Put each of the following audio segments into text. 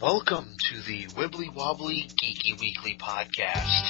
Welcome to the Wibbly Wobbly Geeky Weekly podcast.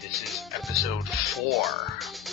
This is episode 4.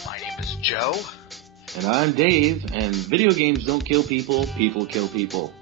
My name is Joe. And I'm Dave, and video games don't kill people, people kill people.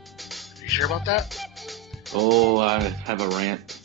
Are you sure about that? Oh, I have a rant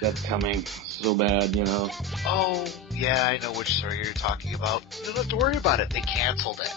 that's coming so bad, you know. Oh, yeah, I know which story you're talking about. You don't have to worry about it. They canceled it.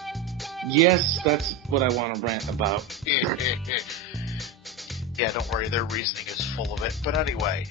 Yes, that's what I want to rant about. Yeah, don't worry. Their reasoning is full of it. But anyway,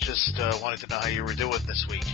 just wanted to know how you were doing this week.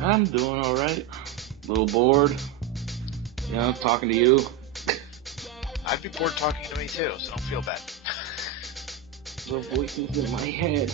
I'm doing all right. A little bored, you know, talking to you. I'd be bored talking to me too, so don't feel bad. The voices in my head.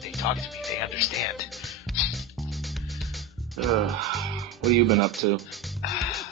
They talk to me. They understand. What have you been up to?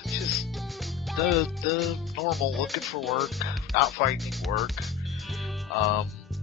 Just the normal, looking for work, not finding work,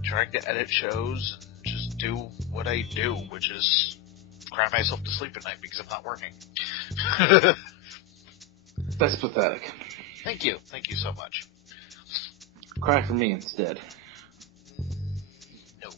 trying to edit shows, and just do what I do, which is cry myself to sleep at night because I'm not working. That's pathetic. Thank you so much. Cry for me instead. No.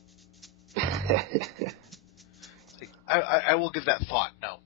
I will give that thought, no.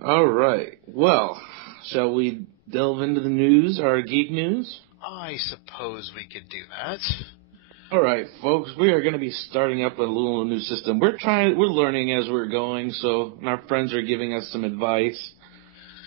Alright, well, shall we delve into the news, our geek news? I suppose we could do that. Alright, folks, we are going to be starting up a little new system. We're learning as we're going, and our friends are giving us some advice.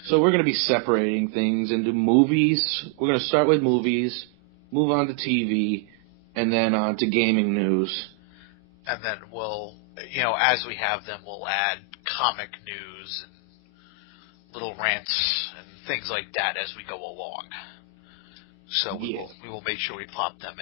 So we're going to be separating things into movies. We're going to start with movies, move on to TV, and then on to gaming news. And then we'll, as we have them, we'll add comic news and little rants and things like that as we go along. So we will make sure we plop them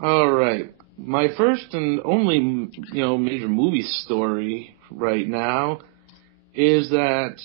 in. All right. My first and only, major movie story right now is that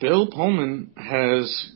Bill Pullman has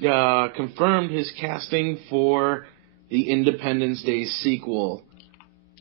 confirmed his casting for the Independence Day sequel.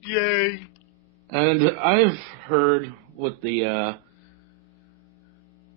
Yay! And I've heard what the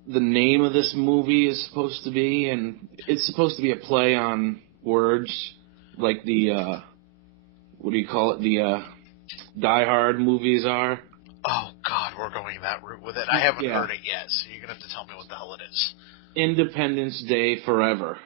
name of this movie is supposed to be, and it's supposed to be a play on words, like the the Die Hard movies are. Oh, God, we're going that route with it. I haven't heard it yet, so you're going to have to tell me what the hell it is. Independence Day Forever.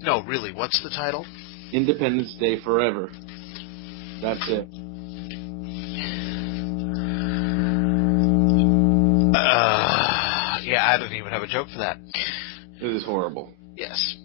No, really, what's the title? Independence Day Forever. That's it. Yeah, I don't even have a joke for that. It is horrible. Yes.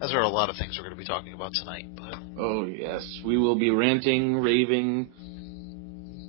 Those are a lot of things we're going to be talking about tonight. But oh, yes. We will be ranting, raving,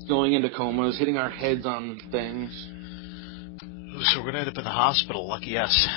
going into comas, hitting our heads on things. So we're going to end up in the hospital. Lucky us.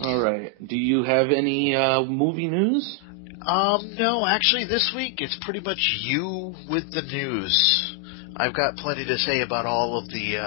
All right. Do you have any movie news? No. Actually, this week it's pretty much you with the news. I've got plenty to say about all of the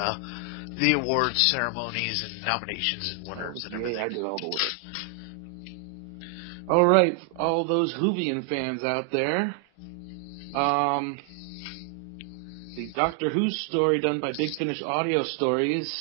awards ceremonies and nominations and winners and everything. I did all the work. All right, all those Whovian fans out there. The Doctor Who story done by Big Finish Audio Stories.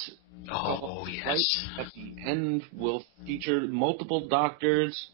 Oh, yes. Right at the end will feature multiple doctors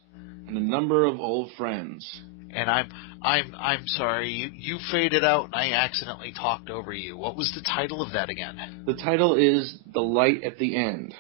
and a number of old friends. And I'm sorry, you faded out and I accidentally talked over you. What was the title of that again? The title is The Light at the End.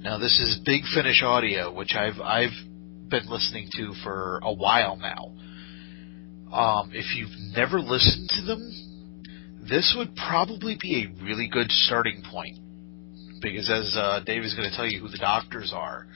Now this is Big Finish Audio, which I've been listening to for a while now. If you've never listened to them, this would probably be a really good starting point. Because as Dave is going to tell you who the doctors are,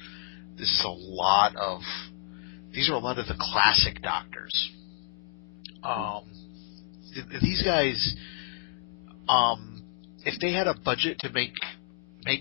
these are a lot of the classic doctors. These guys, if they had a budget to make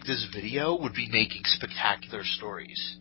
this video, would be making spectacular stories.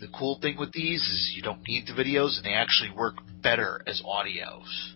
The cool thing with these is you don't need the videos, and they actually work better as audios.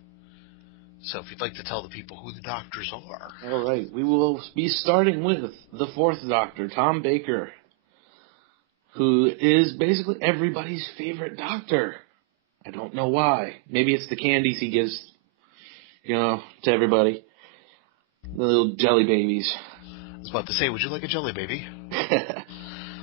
So if you'd like to tell the people who the doctors are. All right, we will be starting with the fourth Doctor, Tom Baker, who is basically everybody's favorite doctor. I don't know why. Maybe it's the candies he gives, to everybody. The little jelly babies. was about to say, would you like a jelly baby?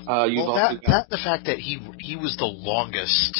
The fact that he was the longest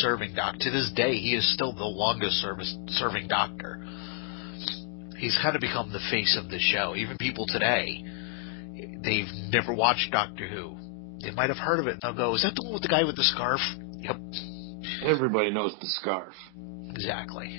serving doctor. To this day, he is still the longest serving doctor. He's kind of become the face of the show. Even people today, they've never watched Doctor Who. They might have heard of it, and they'll go, is that the one with the guy with the scarf? Yep. Everybody knows the scarf. Exactly.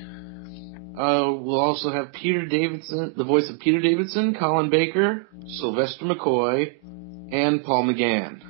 We'll also have Peter Davidson, the voice of Peter Davidson, Colin Baker, Sylvester McCoy, and Paul McGann.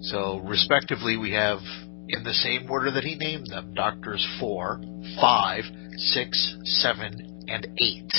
So, respectively, we have, in the same order that he named them, Doctors 4, 5, 6, 7, and 8.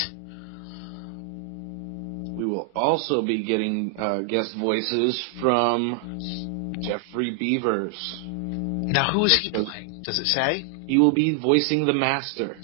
We will also be getting guest voices from Jeffrey Beavers. Now, who is he playing? Does it say? He will be voicing the Master.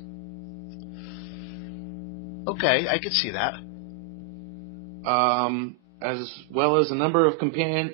Okay, I could see that. As well as a number of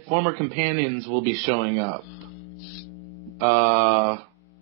former companions will be showing up.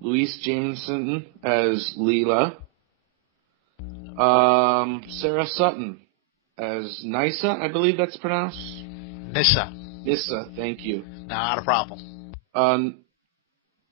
Louise Jameson as Leela. Sarah Sutton as Nyssa, I believe that's pronounced. Nyssa, thank you. Not a problem.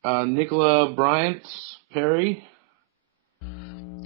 Nicola Bryant Perry.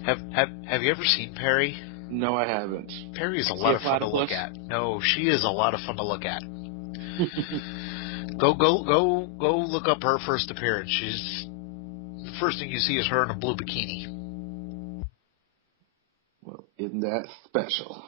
Have you ever seen Perry? No, I haven't. Perry is a lot of fun to look at. No, she is a lot of fun to look at. Go look up her first appearance. The first thing you see is her in a blue bikini. Well, isn't that special?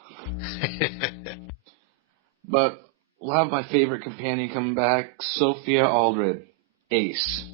But we'll have my favorite companion coming back, Sophia Aldred, Ace.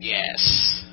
Yes.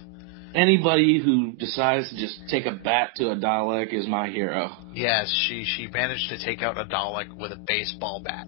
Anybody who decides to just take a bat to a Dalek is my hero. Yes, she managed to take out a Dalek with a baseball bat.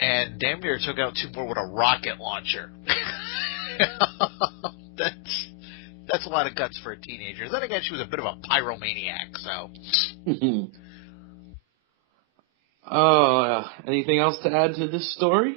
And damn near took out 2 more with a rocket launcher. That's a lot of guts for a teenager. Then again, she was a bit of a pyromaniac, so. Anything else to add to this story?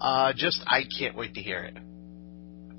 I can't wait to hear it.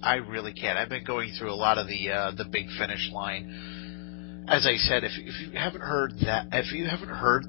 I really can't. I've been going through a lot of the Big Finish line. As I said, if you haven't heard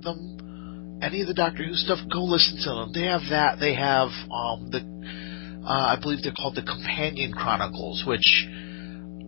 them, any of the Doctor Who stuff, go listen to them. They have that. They have I believe they're called the Companion Chronicles, which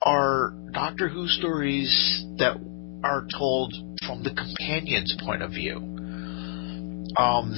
are Doctor Who stories that are told from the companion's point of view.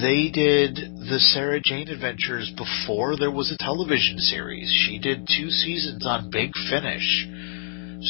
They did the Sarah Jane Adventures before there was a television series. She did 2 seasons on Big Finish.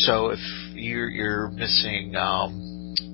So if you're missing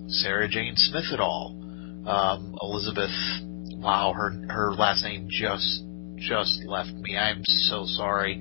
Sarah Jane Smith at all, Elizabeth, wow, her last name just left me. I'm so sorry.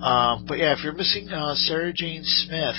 But yeah, if you're missing Sarah Jane Smith,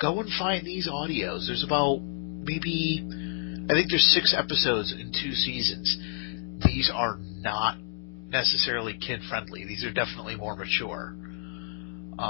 go and find these audios. There's about I think there's 6 episodes in 2 seasons. These are not necessarily kid-friendly. These are definitely more mature.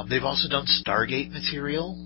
They've also done Stargate material.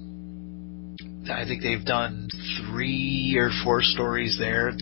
I think they've done 3 or 4 stories there.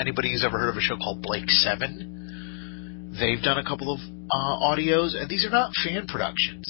Anybody who's ever heard of a show called Blake 7? They've done a couple of audios, and these are not fan productions.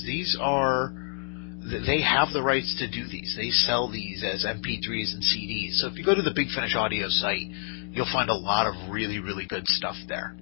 They have the rights to do these. They sell these as MP3s and CDs. So if you go to the Big Finish audio site, you'll find a lot of really, really good stuff there.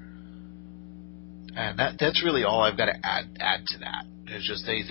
And that's really all I've got to add to that. It's just they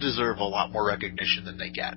deserve a lot more recognition than they get.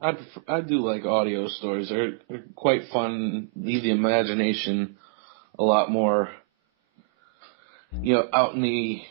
I do like audio stories. They're quite fun. Leave the imagination a lot more, out in the,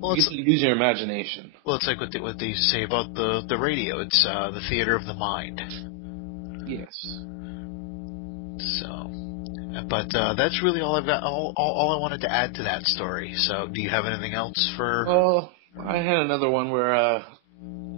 well, you can use your imagination. Well, it's like what they say about the radio. It's the theater of the mind. Yes. So, but that's really all I've got. All I wanted to add to that story. So, do you have anything else for? Well, I had another one where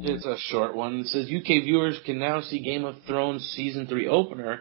it's a short one. It says UK viewers can now see Game of Thrones season 3 opener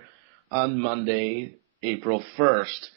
on Monday, April 1st.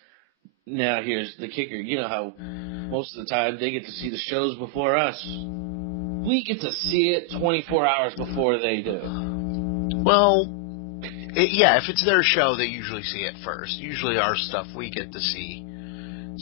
Now, here's the kicker. You know how most of the time they get to see the shows before us. We get to see it 24 hours before they do. Well, if it's their show, they usually see it first. Usually our stuff we get to see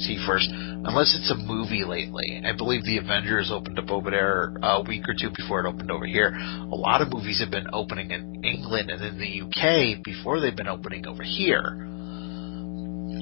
see first, unless it's a movie lately. I believe The Avengers opened up over there a week or two before it opened over here. A lot of movies have been opening in England and in the UK before they've been opening over here.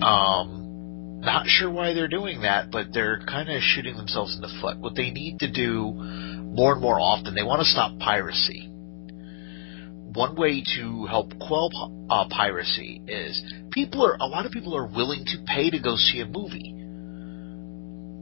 Not sure why they're doing that, but they're kind of shooting themselves in the foot. What they need to do more and more often, they want to stop piracy. One way to help quell piracy is a lot of people are willing to pay to go see a movie.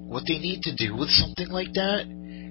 What they need to do with something like that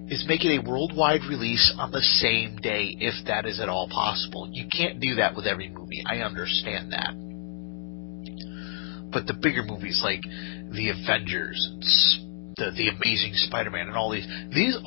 is make it a worldwide release on the same day, if that is at all possible. You can't do that with every movie. I understand that. But the bigger movies like The Avengers, the Amazing Spider-Man, and all these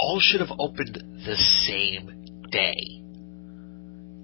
all should have opened the same day.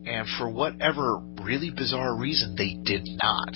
And for whatever really bizarre reason, they did not.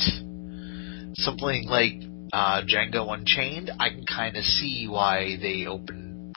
Something like Django Unchained, I can kind of see why they open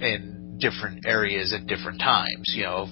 in different areas at different times. You know,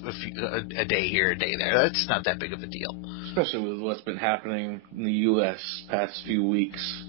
a day here, a day there. That's not that big of a deal. Especially with what's been happening in the U.S. past few weeks.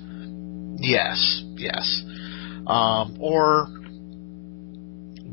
Yes.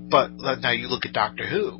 But now you look at Doctor Who.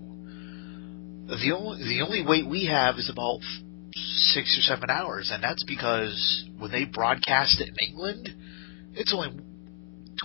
The only wait we have is about 6 or 7 hours, and that's because when they broadcast it in England, it's only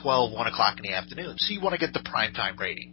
1 o'clock in the afternoon. So you want to get the primetime rating.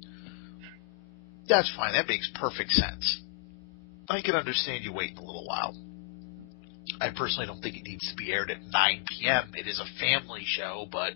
That's fine. That makes perfect sense. I can understand you waiting a little while. I personally don't think it needs to be aired at 9 p.m. It is a family show, but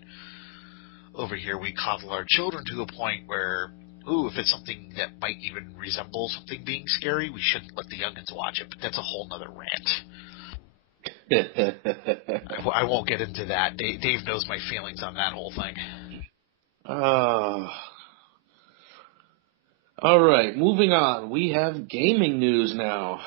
over here we coddle our children to a point where, if it's something that might even resemble something being scary, we shouldn't let the youngins watch it, but that's a whole nother rant. I won't get into that. Dave knows my feelings on that whole thing. All right, moving on. We have gaming news now.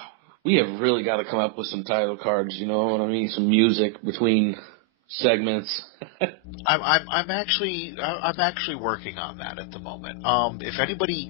We have really got to come up with some title cards, you know what I mean? Some music between segments. I'm actually working on that at the moment. If anybody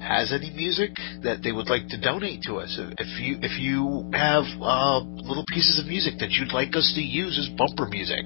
has any music that they would like to donate to us, if you have little pieces of music that you'd like us to use as bumper music,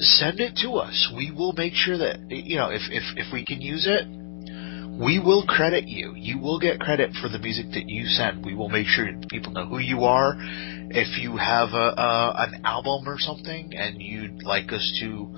send it to us. We will make sure that, you know, if we can use it, we will credit you. You will get credit for the music that you send. We will make sure people know who you are. If you have an album or something and you'd like us to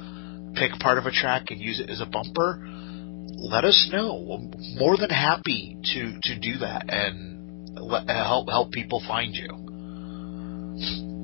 pick part of a track and use it as a bumper, let us know. We're more than happy to do that and help people find you.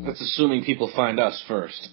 That's assuming people find us first.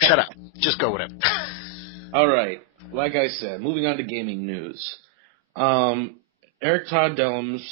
Shut up. Just go with it. All right. Like I said, moving on to gaming news. Eric Todd Dellums,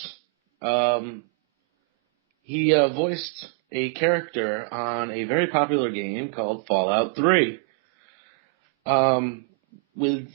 he voiced a character on a very popular game called Fallout 3. With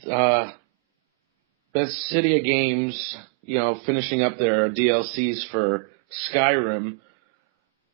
Bethesda Games, you know, finishing up their DLCs for Skyrim,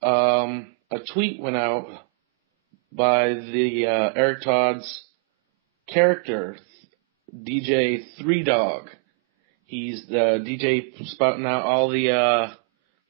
a tweet went out by the Eric Todd's character, DJ Three Dog. He's the DJ spouting out all the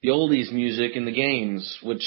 oldies music in the games, which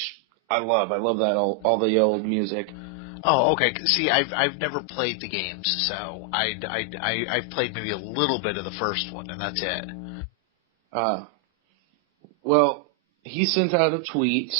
I love. I love that all the old music. Oh, okay. See, I've never played the games, so I've played maybe a little bit of the first one, and that's it. Well, he sent out a tweet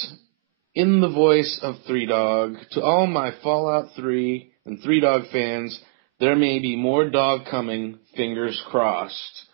in the voice of Three Dog to all my Fallout 3 and Three Dog fans. There may be more dog coming. Fingers crossed.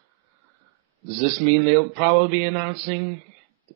Does this mean they'll probably be announcing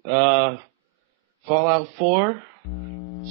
Fallout 4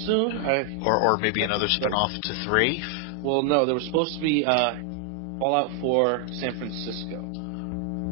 soon? Or maybe another spin-off to 3? Well, no. There was supposed to be Fallout 4 San Francisco.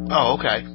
Oh, okay.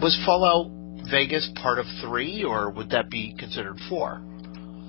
Was Fallout Vegas part of 3, or would that be considered 4?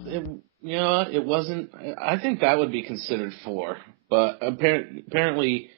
It wasn't. I think that would be considered 4. But apparently,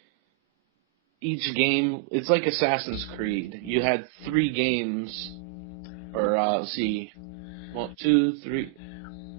each game, it's like Assassin's Creed. You had 3 games, or let's see, 2, 3.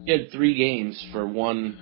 You had 3 games for one.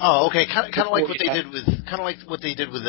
Oh, okay. Kind of like what they did with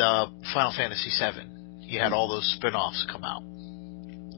Final Fantasy VII. You had all those spin-offs come out.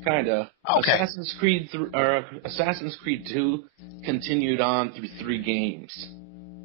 Kinda. Okay. Assassin's Creed 2 continued on through 3 games.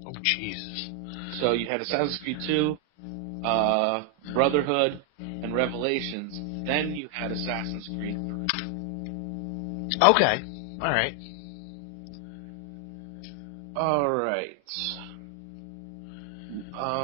Oh, Jesus. So you had Assassin's Creed 2, Brotherhood, and Revelations. Then you had Assassin's Creed 3. Okay. All right. All right.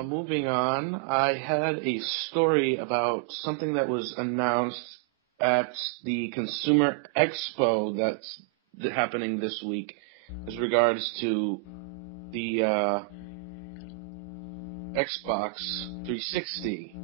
Moving on, I had a story about something that was announced at the Consumer Expo that's happening this week as regards to the Xbox 360.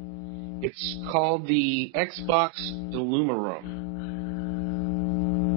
It's called the Xbox Illumiroom.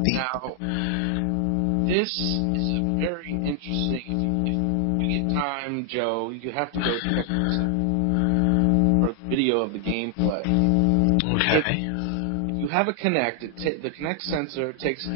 Now, this is a very interesting. If you get time, Joe, you have to go check this out for the video of the gameplay. Okay. If you have a Kinect, the Kinect sensor checks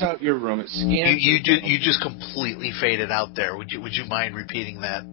out your room. It scans. You just completely faded out there. Would you mind repeating that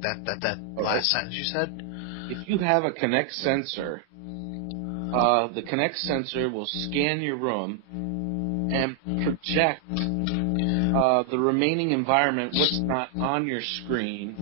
last sentence you said? If you have a Kinect sensor, the Kinect sensor will scan your room and project the remaining environment, what's not on your screen,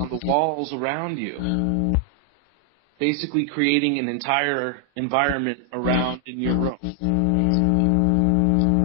on the walls around you. Basically creating an entire environment around in your room.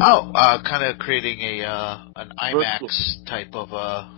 Oh, kind of creating an IMAX type of a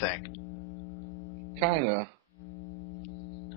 thing. Kinda.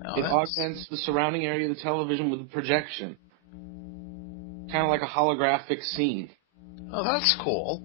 Oh, it augments the surrounding area of the television with a projection. Kind of like a holographic scene. Oh, that's cool.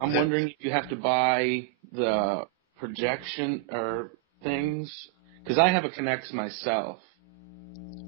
I'm wondering if you have to buy the projection or things, because I have a Kinect myself.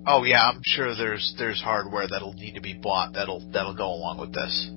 Oh yeah, I'm sure there's hardware that'll need to be bought that'll go along with this.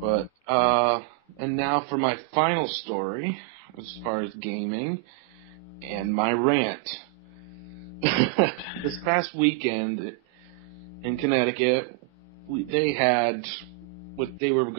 But and now for my final story as far as gaming and my rant. This past weekend in Connecticut, they had what they were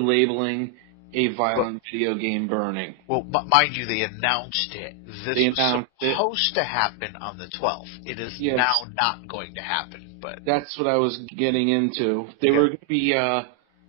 labeling a violent video game burning. Well, mind you, they announced it. This was supposed to happen on the 12th. It is now not going to happen. But that's what I was getting into. They were going to be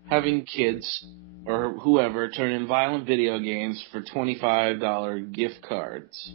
having kids or whoever turn in violent video games for $25 gift cards.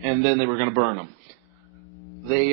And then they were going to burn them. They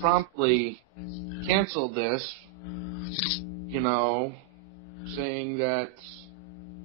promptly canceled this, saying that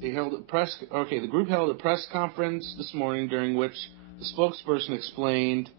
they held the group held a press conference this morning during which the spokesperson explained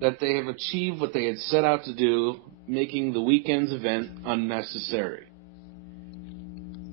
that they have achieved what they had set out to do, making the weekend's event unnecessary.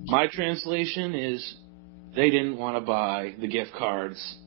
My translation is they didn't want to buy the gift cards.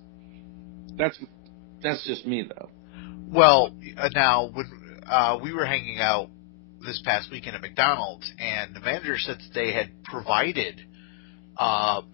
That's just me, though. Well, now, when we were hanging out this past weekend at McDonald's, and the manager said that they had provided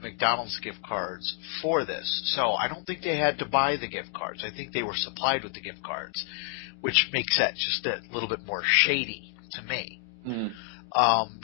McDonald's gift cards for this. So I don't think they had to buy the gift cards. I think they were supplied with the gift cards, which makes that just a little bit more shady to me.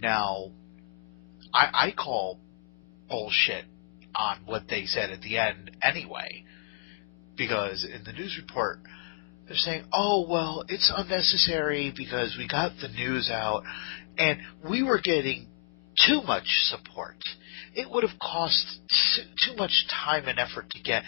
Now, I call bullshit on what they said at the end anyway, because in the news report, they're saying, oh, well, it's unnecessary because we got the news out and we were getting too much support. It would have cost too much time and effort to get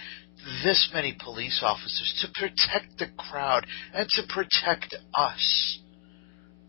this many police officers to protect the crowd and to protect us.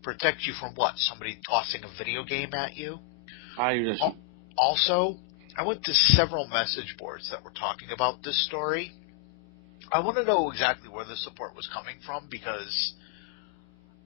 Protect you from what? Somebody tossing a video game at you? Also, I went to several message boards that were talking about this story. I want to know exactly where the support was coming from, because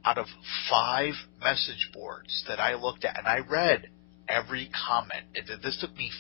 out of 5 message boards that I looked at, and I read every comment, this took me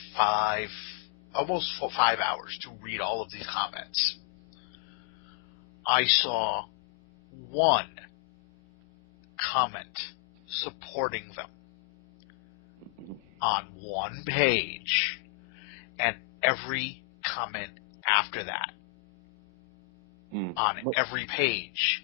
almost 5 hours to read all of these comments. I saw one comment supporting them on one page, and every comment after that on every page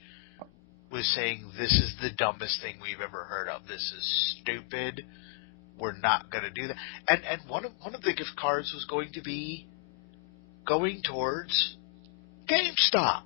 was saying, this is the dumbest thing we've ever heard of. This is stupid. We're not going to do that. And one of the gift cards was going to be going towards GameStop.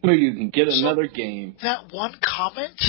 Where you can get another game. That one comment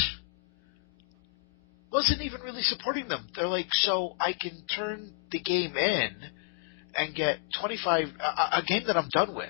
wasn't even really supporting them. They're like, so I can turn the game in and get a game that I'm done with,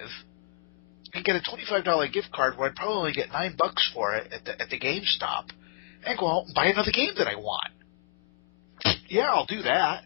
and get a $25 gift card where I'd probably only get $9 for it at the GameStop, and go out and buy another game that I want. Yeah, I'll do that.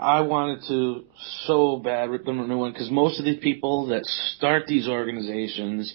I wanted to so bad rip them a new one, because most of these people that start these organizations,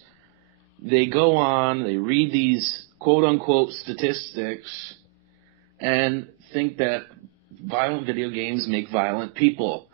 they go on, they read these quote-unquote statistics and think that violent video games make violent people.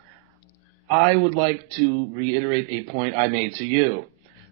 I would like to reiterate a point I made to you.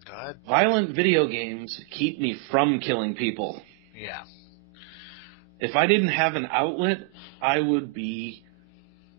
Go ahead. Violent video games keep me from killing people. Yeah. If I didn't have an outlet, I would be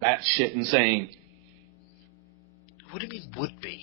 batshit insane. What do you mean would be?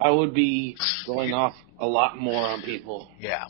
I would be going off a lot more on people. Yeah.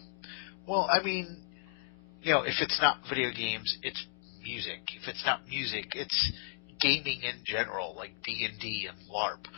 Well, I mean, if it's not video games, it's music. If it's not music, it's gaming in general, like D&D and LARP.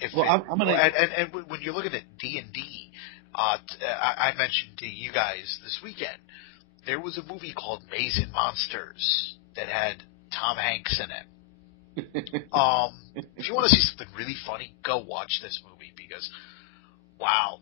And when you're looking at D&D, I mentioned to you guys this weekend, there was a movie called Maze and Monsters that had Tom Hanks in it. If you want to see something really funny, go watch this movie, because, wow.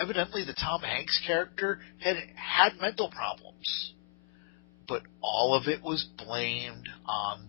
Evidently, the Tom Hanks character had mental problems, but all of it was blamed on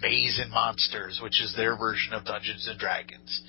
Maze and Monsters, which is their version of Dungeons and Dragons.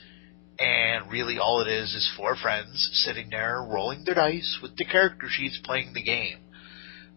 And really all it is 4 friends sitting there rolling their dice with the character sheets playing the game.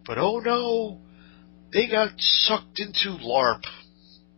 But oh no, they got sucked into LARP.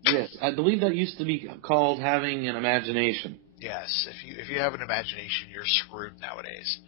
Yes, I believe that used to be called having an imagination. Yes, if you have an imagination, you're screwed nowadays.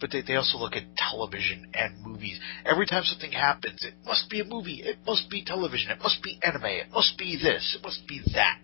But they also look at television and movies. Every time something happens, it must be a movie, it must be television, it must be anime, it must be this, it must be that.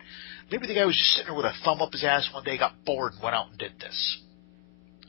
Maybe the guy was just sitting there with a thumb up his ass one day, got bored, and went out and did this.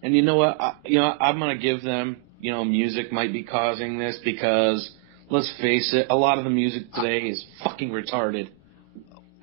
And you know what? I'm going to give them, music might be causing this, because, let's face it, a lot of the music today is fucking retarded.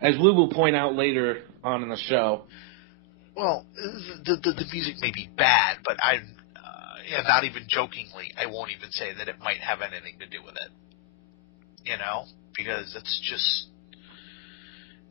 As we will point out later on in the show. Well, the music may be bad, but not even jokingly, I won't even say that it might have anything to do with it. Because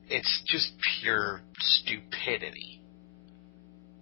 it's just pure stupidity.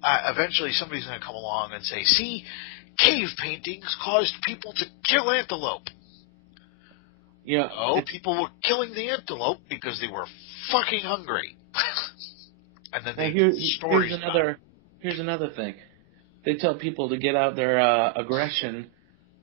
Eventually somebody's going to come along and say, see, cave paintings caused people to kill antelope. People were killing the antelope because they were fucking hungry. And then here's another thing. They tell people to get out their aggression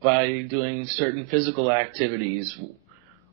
by doing certain physical activities.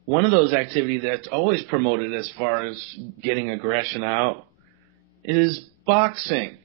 One of those activities that's always promoted as far as getting aggression out is boxing.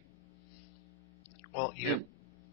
Well,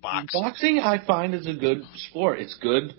boxing I find is a good sport. It's good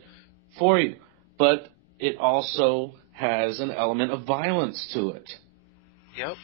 for you, but it also has an element of violence to it. Yep.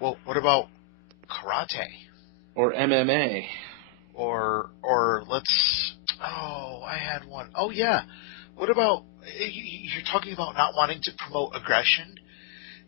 Well, what about karate? Or MMA? Or I had one. Oh, yeah. What about, you're talking about not wanting to promote aggression?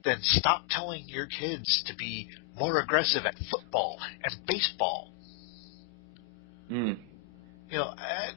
Then stop telling your kids to be more aggressive at football and baseball.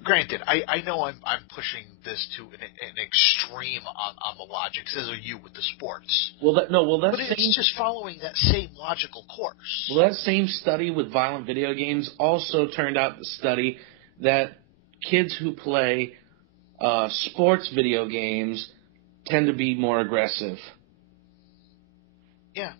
Granted, I know I'm pushing this to an extreme on the logic, as are you with the sports. But it's just following that same logical course. Well, that same study with violent video games also turned out to study that kids who play sports video games tend to be more aggressive. Yeah,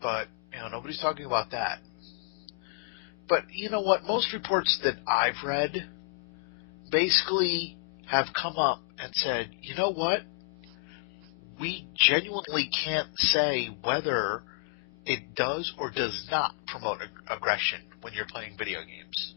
but nobody's talking about that. But you know what? Most reports that I've read basically have come up and said, you know what? We genuinely can't say whether it does or does not promote aggression when you're playing video games.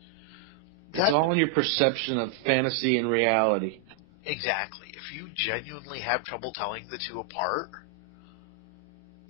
It's all in your perception of fantasy and reality. Exactly. If you genuinely have trouble telling the two apart,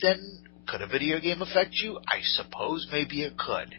then could a video game affect you? I suppose maybe it could.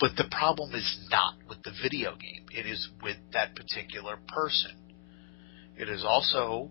But the problem is not with the video game. It is with that particular person. It is also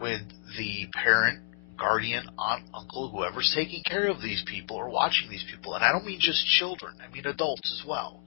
with the parent guardian, aunt, uncle, whoever's taking care of these people or watching these people. And I don't mean just children. I mean adults as well.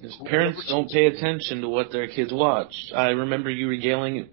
His parents don't pay attention to what their kids watch. I remember you regaling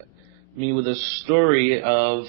me with a story of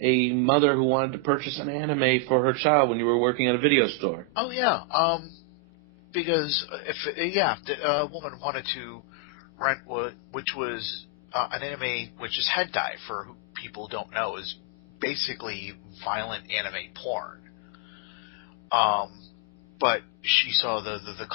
a mother who wanted to purchase an anime for her child when you were working at a video store. Oh, yeah. Because a woman wanted to rent which was an anime, which is hentai, for who people don't know, is basically violent anime porn. But she saw the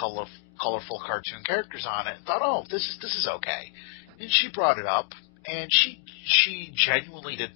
colorful cartoon characters on it and thought, oh, this is okay. And she brought it up, and she genuinely didn't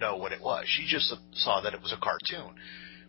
know what it was. She just saw that it was a cartoon,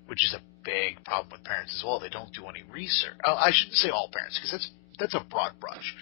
which is a big problem with parents as well. They don't do any research. I shouldn't say all parents, because that's a broad brush.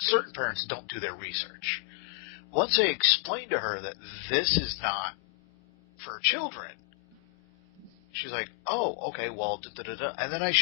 Certain parents don't do their research. Once I explained to her that this is not for children, she's like, oh, okay, well, da-da-da-da. And then I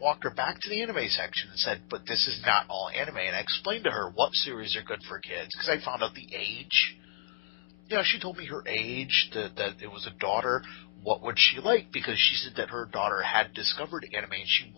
walked her back to the anime section and said, but this is not all anime. And I explained to her what series are good for kids, because I found out the age. Yeah, she told me her age, that it was a daughter. What would she like? Because she said that her daughter had discovered anime, and she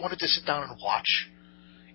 wanted to sit down and watch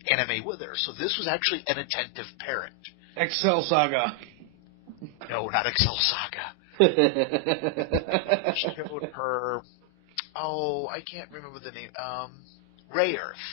anime with her. So this was actually an attentive parent. Excel Saga. No, not Excel Saga. Showed her, I can't remember the name. Ray Earth.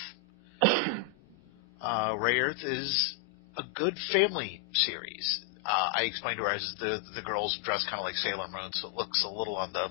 Ray Earth is a good family series. I explained to her as the girls dress kind of like Sailor Moon, so it looks a little on the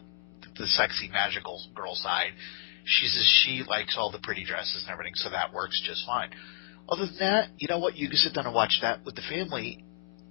sexy magical girl side. She says she likes all the pretty dresses and everything, so that works just fine. Other than that, you know what? You can sit down and watch that with the family,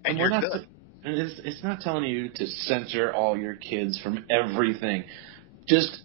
and you're good. It's not telling you to censor all your kids from everything. Just,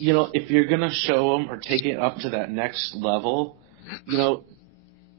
if you're going to show them or take it up to that next level,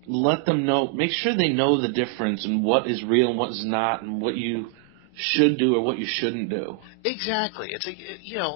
let them know. Make sure they know the difference and what is real and what is not, and what you should do or what you shouldn't do. Exactly. It's like,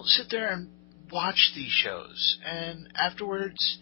sit there and watch these shows. And afterwards,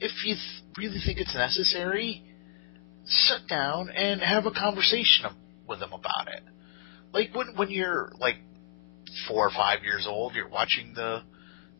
if you really think it's necessary, sit down and have a conversation with them about it. Like when you're like 4 or 5 years old, you're watching the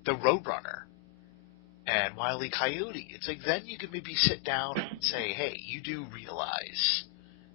Roadrunner and Wile E. Coyote. It's like then you can maybe sit down and say, hey, you do realize,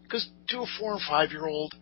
because to a 4 or 5 year old,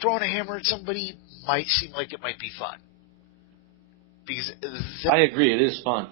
throwing a hammer at somebody might seem like it might be fun. Because I agree, it is fun.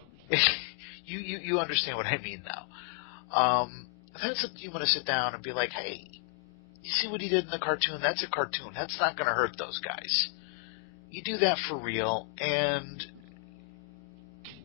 you understand what I mean now. That's something you want to sit down and be like, hey, you see what he did in the cartoon? That's a cartoon. That's not going to hurt those guys. You do that for real, and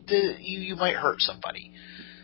you might hurt somebody.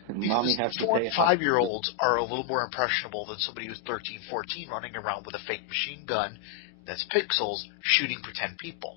Mommy has to 4 and 5 year olds are a little more impressionable than somebody who's 13, 14 running around with a fake machine gun that's pixels shooting pretend people.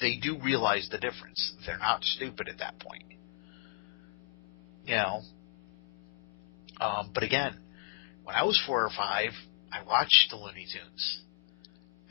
They do realize the difference. They're not stupid at that point. But again, when I was 4 or 5, I watched the Looney Tunes.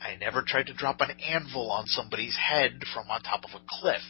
I never tried to drop an anvil on somebody's head from on top of a cliff.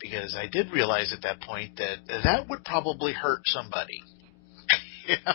Because I did realize at that point that would probably hurt somebody. Yeah.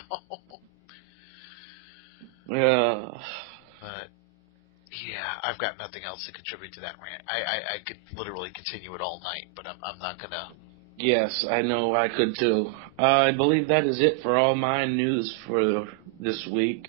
But, yeah, I've got nothing else to contribute to that rant. I could literally continue it all night, but I'm not going to. Yes, I know I could too. I believe that is it for all my news for this week.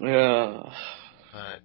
Yeah. But,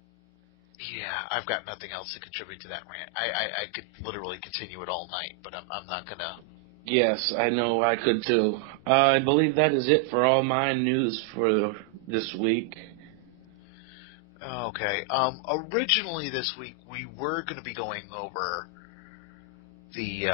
yeah, I've got nothing else to contribute to that rant. I could literally continue it all night, but I'm not going to. Yes, I know I could too. I believe that is it for all my news for this week. Okay. Originally this week we were going to be going over the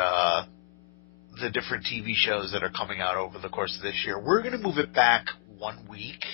different TV shows that are coming out over the course of this year. We're going to move it back 1 week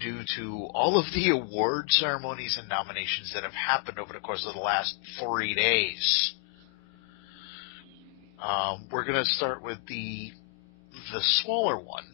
due to all of the award ceremonies and nominations that have happened over the course of the last 3 days. We're going to start with the smaller one,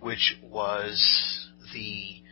which was the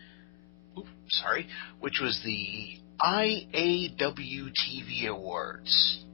IAW TV Awards,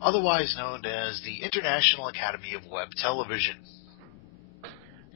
otherwise known as the International Academy of Web Television.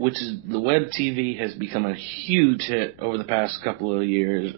which is the web TV has become a huge hit over the past couple of years.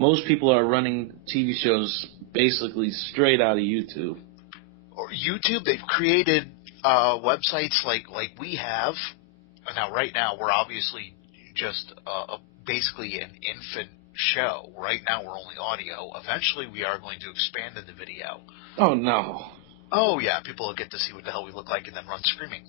Most people are running TV shows basically straight out of YouTube. Or YouTube, they've created websites like we have. Now, right now, we're obviously just basically an infant show. Right now, we're only audio. Eventually, we are going to expand into video. Oh, no. Oh, yeah, people will get to see what the hell we look like and then run screaming.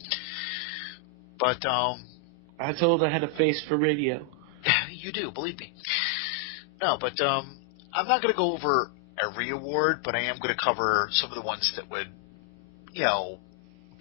But, I told I had a face for radio. You do, believe me. No, but I'm not going to go over every award, but I am going to cover some of the ones that would,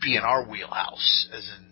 be in our wheelhouse, as in,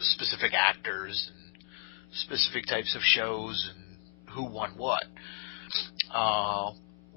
specific actors and specific types of shows and who won what.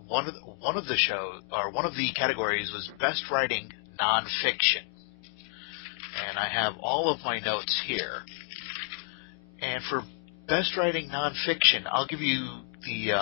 One of the categories was Best Writing Nonfiction, and I have all of my notes here. And for Best Writing Nonfiction, I'll give you the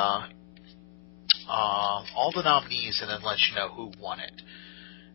all the nominees and then let you know who won it.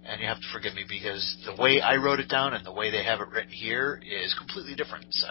And you have to forgive me because the way I wrote it down and the way they have it written here is completely different. So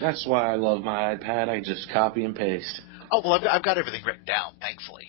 that's why I love my iPad. I just copy and paste. Oh well, I've got everything written down. Thankfully,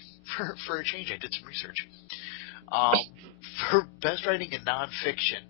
for a change, I did some research. For Best Writing in Nonfiction,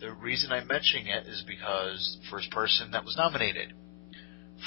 the reason I'm mentioning it is because the first person that was nominated,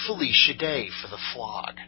Felicia Day for The Flog.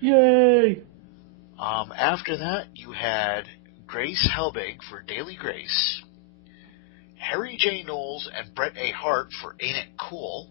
Yay! After that, you had Grace Helbig for Daily Grace, Harry J. Knowles and Brett A. Hart for Ain't It Cool,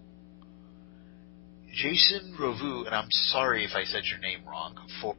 Jason Rovu, and I'm sorry if I said your name wrong, for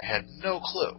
I had no clue.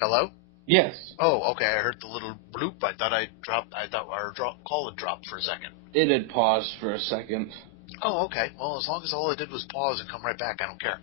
Hello? Yes. Oh, okay, I heard the little bloop. I thought our call had dropped for a second. It had paused for a second. Oh, okay. Well, as long as all I did was pause and come right back, I don't care.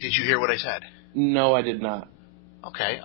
Did you hear what I said? No, I did not. Okay,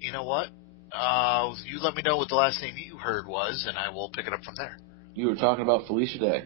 you know what? You let me know what the last name you heard was, and I will pick it up from there. You were talking about Felicia Day.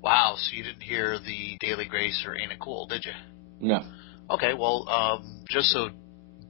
Wow, so you didn't hear the Daily Grace or Ain't It Cool, did you? No. Okay, well, just so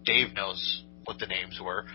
Dave knows what the names were,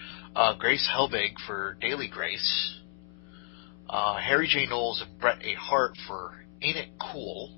Grace Helbig for Daily Grace, Harry J. Knowles and Brett A. Hart for Ain't It Cool,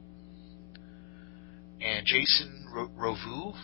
and Jason Rovu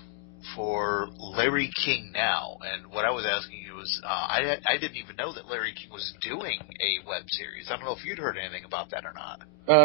for Larry King Now. And what I was asking you was, I didn't even know that Larry King was doing a web series. I don't know if you'd heard anything about that or not.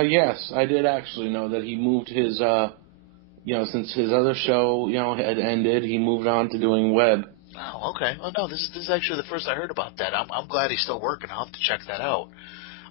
Yes, I did actually know that he moved his, since his other show, had ended, he moved on to doing web. Oh, okay. Well, no, this is actually the first I heard about that. I'm glad he's still working. I'll have to check that out.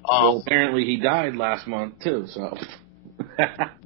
Well, apparently he died last month, too, so.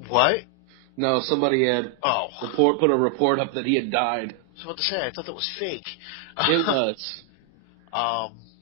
What? No, somebody had put a report up that he had died. I was about to say, I thought that was fake. It was.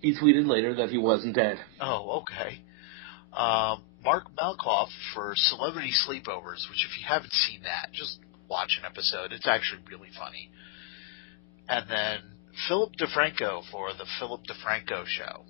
He tweeted later that he wasn't dead. Oh, okay. Mark Malkoff for Celebrity Sleepovers, which if you haven't seen that, just watch an episode. It's actually really funny. And then Philip DeFranco for The Philip DeFranco Show.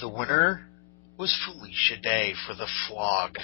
The winner was Felicia Day for The Flog.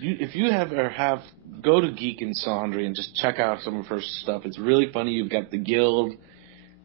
If you go to Geek and Sandry and just check out some of her stuff. It's really funny. You've got The Guild.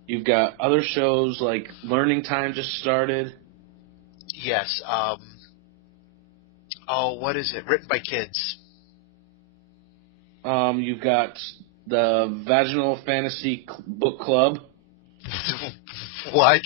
You've got other shows like Learning Time just started. Yes. What is it? Written by kids. You've got the Vaginal Fantasy Book Club. What?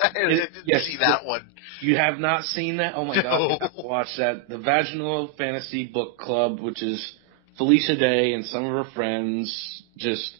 I didn't see that one. You have not seen that? Oh my God, you have to watch that. The Vaginal Fantasy Book Club, which is Felicia Day and some of her friends just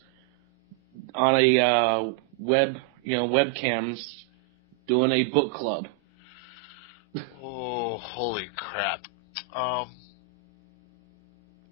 on a webcams doing a book club. Oh, holy crap.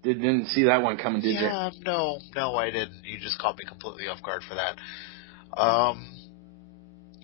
Didn't see that one coming, did you? Yeah, no, I didn't. You just caught me completely off guard for that.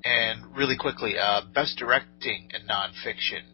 And really quickly, Best Directing in Nonfiction.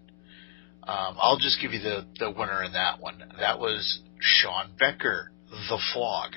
I'll just give you the winner in that one. That was Sean Becker, The Flog.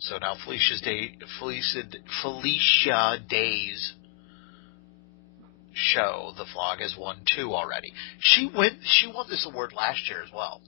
So now Felicia Day's show, The Flog, has won 2 already. She won this award last year as well.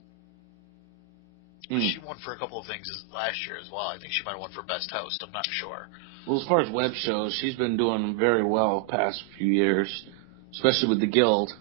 She won for a couple of things last year as well. I think she might have won for Best Host. I'm not sure. Well, as far as web shows, she's been doing very well the past few years, especially with the Guild.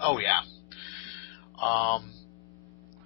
Oh, yeah.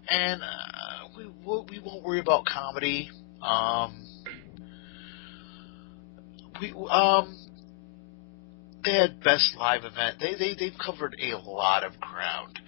And we won't worry about comedy. They had Best Live Event. They've covered a lot of ground.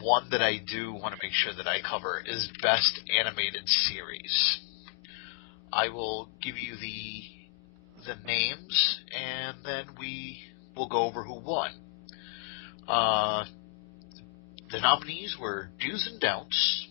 One that I do want to make sure that I cover is Best Animated Series. I will give you the names, and then we will go over who won. The nominees were Do's and Don'ts,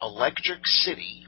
Electric City,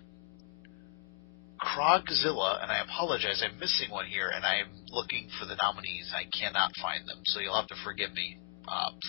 Krogzilla, and I apologize, I'm missing one here, and I am looking for the nominees. I cannot find them, so you'll have to forgive me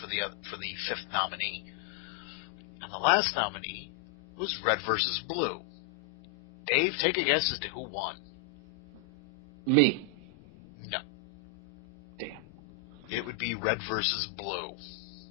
for the fifth nominee. And the last nominee was Red versus Blue. Dave, take a guess as to who won. Me. No. Damn. It would be Red versus Blue.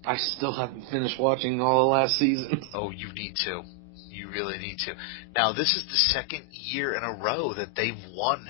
I still haven't finished watching all the last season. Oh, you need to. You really need to. Now, this is the second year in a row that they've won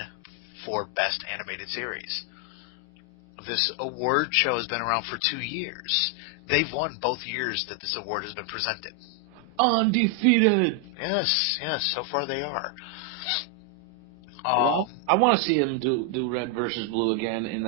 for Best Animated Series. This award show has been around for 2 years. They've won both years that this award has been presented. Undefeated. Yes, so far they are. Well, I want to see him do Red versus Blue again in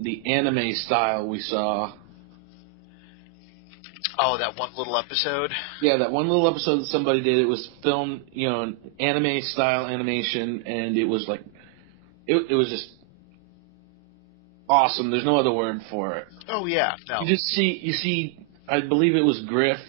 the anime style we saw. Oh, that one little episode? Yeah, that one little episode that somebody did. It was filmed, an anime style animation, and it was like, it was just awesome. There's no other word for it. Oh yeah, no. You see, I believe it was Griff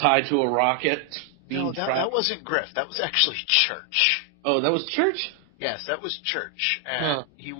tied to a rocket. No, that wasn't Griff. That was actually Church. Oh, that was Church? Yes, that was Church. And he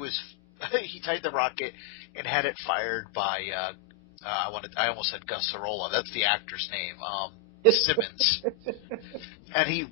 tied the rocket and had it fired by, I almost said Gus Sorolla. That's the actor's name. Simmons. And he's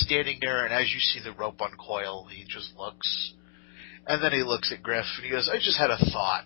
standing there, and as you see the rope uncoil, he just looks. And then he looks at Griff, and he goes, I just had a thought.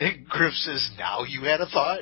And Griff says, now you had a thought?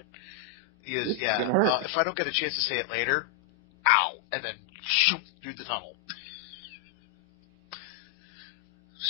He goes, yeah, if I don't get a chance to say it later, ow, and then shoot through the tunnel.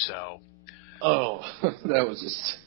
So. Oh, that was just.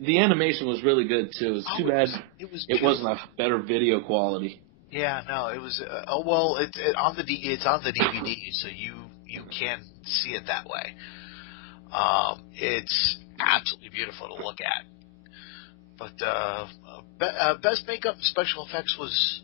The animation was really good too. It's too bad it wasn't a better video quality. Yeah, no, it was. It's on the DVD, so you can see it that way. It's absolutely beautiful to look at. But best makeup and special effects was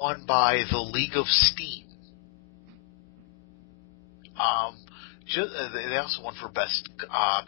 won by The League of Steam. They also won for best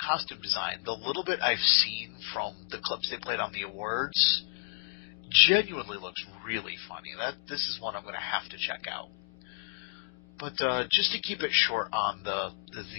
costume design. The little bit I've seen from the clips they played on the awards genuinely looks really funny. This is one I'm going to have to check out. But just to keep it short on the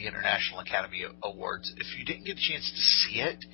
International Academy Awards, if you didn't get a chance to see it,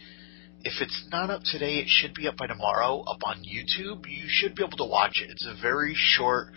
if it's not up today, it should be up by tomorrow, up on YouTube. You should be able to watch it. It's a very short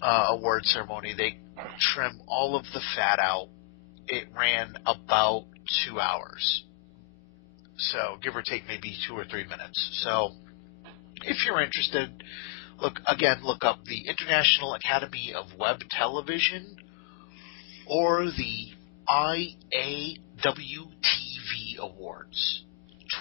award ceremony. They trim all of the fat out. It ran about 2 hours. So give or take maybe 2 or 3 minutes. So if you're interested, look up the International Academy of Web Television or the IAWTV Awards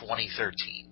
2013.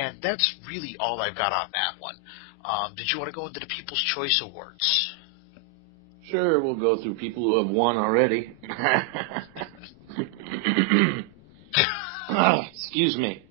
And that's really all I've got on that one. Did you want to go into the People's Choice Awards? Sure, we'll go through people who have won already. Excuse me.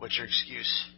What's your excuse?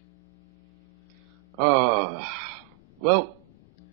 Well,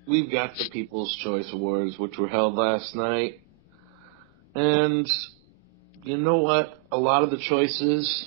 we've got the People's Choice Awards, which were held last night. And you know what? A lot of the choices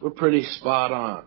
were pretty spot on.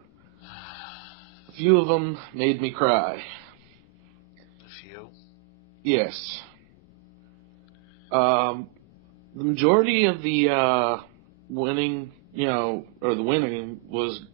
A few of them made me cry. A few? Yes. The majority of the winning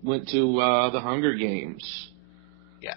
went to the Hunger Games. Yeah.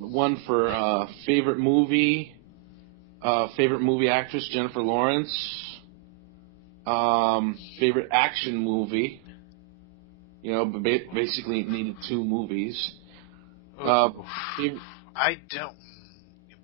Won for favorite movie actress Jennifer Lawrence. Favorite action movie. But basically it needed 2 movies. I don't.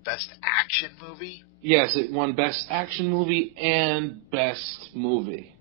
Best action movie? Yes, it won Best Action Movie and Best Movie.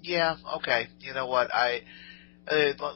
Yeah, okay. You know what?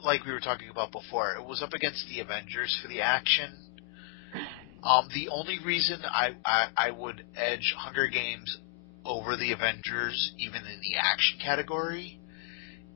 Like we were talking about before, it was up against the Avengers for the action. The only reason I would edge Hunger Games over the Avengers, even in the action category,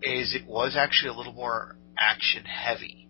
is it was actually a little more action heavy,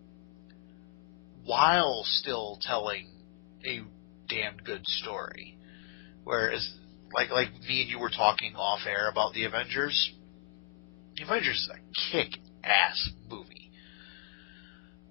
while still telling a damn good story. Whereas, like me and you were talking off air about the Avengers is a kick-ass movie.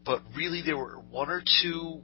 But really, there were one or two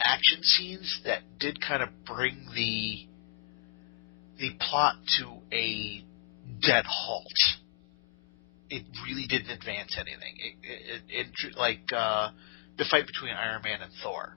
action scenes that did kind of bring the plot to a dead halt. It really didn't advance anything. Like the fight between Iron Man and Thor.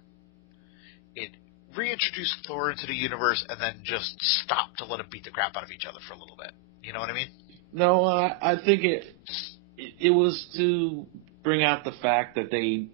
It reintroduced Thor into the universe and then just stopped to let him beat the crap out of each other for a little bit. You know what I mean? No, I think it was to bring out the fact that they,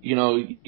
you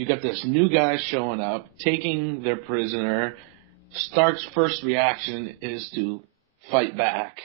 got this new guy showing up, taking their prisoner. Stark's first reaction is to fight back.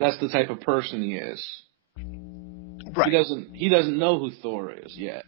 That's the type of person he is. Right. He doesn't know who Thor is yet.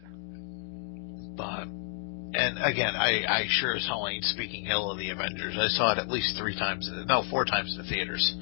But, and again, I sure as hell ain't speaking ill of the Avengers. I saw it at least 4 times in the theaters.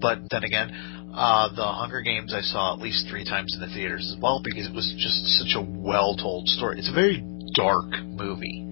But then again, the Hunger Games I saw at least 3 times in the theaters as well, because it was just such a well-told story. It's a very dark movie.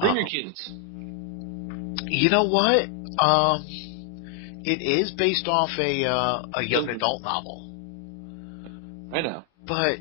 Bring your kids. You know what? It is based off a young adult novel. I know. But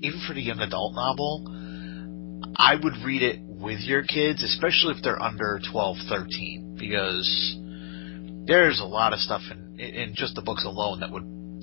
even for the young adult novel, I would read it with your kids, especially if they're under 12, 13, because there's a lot of stuff in just the books alone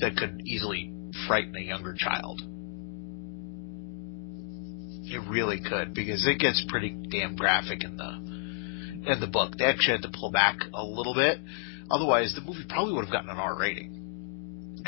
that could easily frighten a younger child. It really could, because it gets pretty damn graphic in the book. They actually had to pull back a little bit. Otherwise, the movie probably would have gotten an R rating.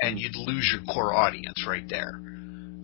And you'd lose your core audience right there.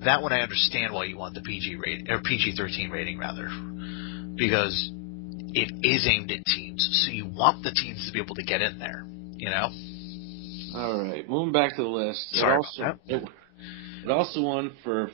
That one I understand why you want the PG rating, or PG-13 rating rather, because it is aimed at teens. So you want the teens to be able to get in there, All right, moving back to the list. Sorry about that. It also won for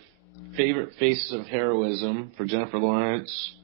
Favorite Faces of Heroism for Jennifer Lawrence,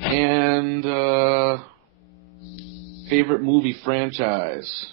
and Favorite Movie Franchise.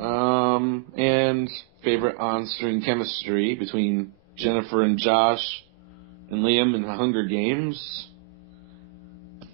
And favorite on-screen chemistry between Jennifer and Josh and Liam in the Hunger Games.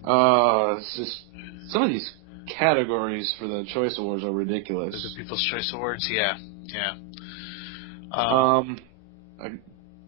It's just some of these categories for the Choice Awards are ridiculous. The People's Choice Awards, yeah.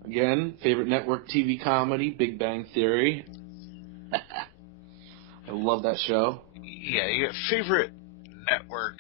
Again, favorite network TV comedy, Big Bang Theory. I love that show. Yeah, you got favorite network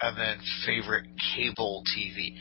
and then favorite cable TV.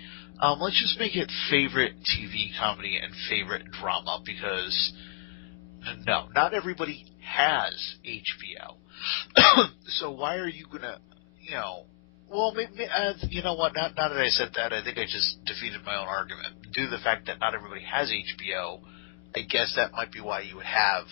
Let's just make it favorite TV comedy and favorite drama, because no, not everybody has HBO. So why are you gonna, well, maybe, you know what? Now that I said that, I think I just defeated my own argument. Due to the fact that not everybody has HBO, I guess that might be why you would have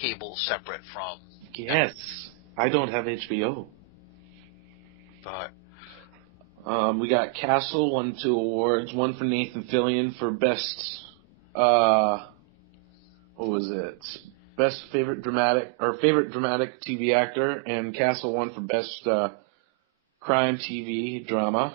cable separate from. Yes, I don't have HBO. But we got Castle won 2 awards. One for Nathan Fillion for best. What was it? Best favorite dramatic TV actor, and Castle won for best crime TV drama.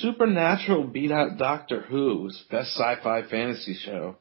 Supernatural beat out Doctor Who's best sci-fi fantasy show.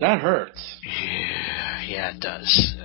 That hurts. Yeah, it does.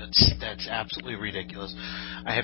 That's absolutely ridiculous. I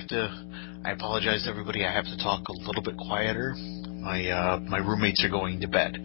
apologize to everybody. I have to talk a little bit quieter. My roommates are going to bed.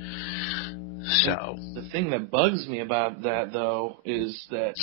So the thing that bugs me about that, though, is that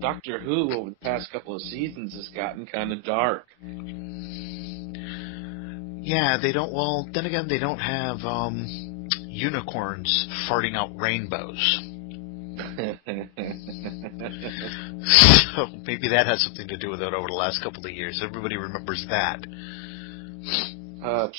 Doctor Who over the past couple of seasons has gotten kind of dark. Yeah, they don't. Well, then again, they don't have unicorns farting out rainbows. So maybe that has something to do with it over the last couple of years. Everybody remembers that.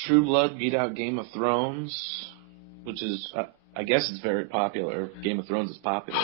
True Blood beat out Game of Thrones, which is, I guess it's very popular. Game of Thrones is popular.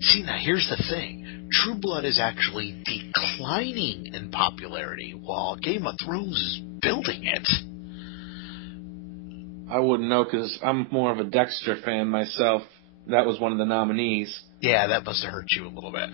See, now here's the thing. True Blood is actually declining in popularity, while Game of Thrones is building it. I wouldn't know because I'm more of a Dexter fan myself. That was one of the nominees. Yeah, that must have hurt you a little bit.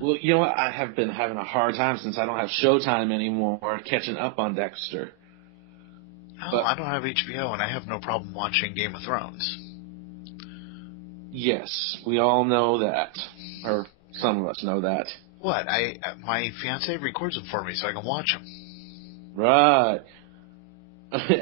Well, you know what? I have been having a hard time since I don't have Showtime anymore catching up on Dexter. Oh, But, I don't have HBO, and I have no problem watching Game of Thrones. yes, we all know that. Or some of us know that. What? My fiance records them for me so I can watch them. Right.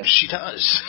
She does.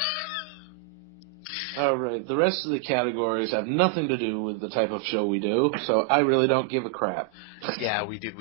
All right. The rest of the categories have nothing to do with the type of show we do, so I really don't give a crap. Yeah, we do.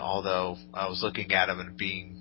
Although I was looking at them and being,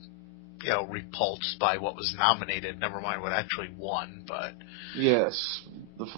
repulsed by what was nominated. Never mind what actually won, but yes, let's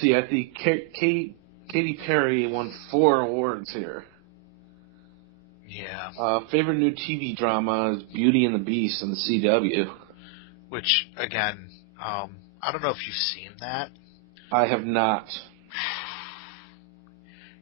see. I think Katy Perry won 4 awards here. Yeah. Favorite new TV drama is Beauty and the Beast on the CW. Which, again, I don't know if you've seen that. I have not.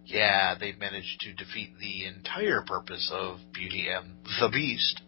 Yeah, they managed to defeat the entire purpose of Beauty and the Beast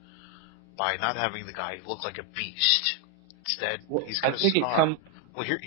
by not having the guy look like a beast. Instead, he's got a scar. Well, here's the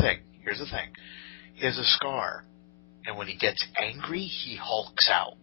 thing. Here's the thing. He has a scar, and when he gets angry, he hulks out.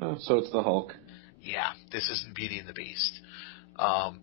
Oh, so it's the Hulk. Yeah, this isn't Beauty and the Beast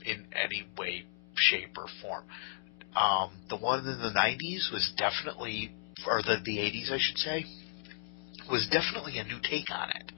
in any way, shape, or form. The one in the 90s was definitely, or the 80s, I should say, was definitely a new take on it.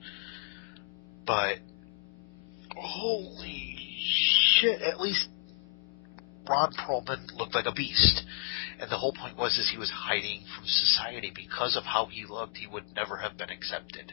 But, holy shit, at least Ron Perlman looked like a beast. And the whole point was he was hiding from society because of how he looked. He would never have been accepted.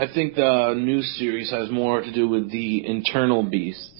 I think the new series has more to do with the internal beast.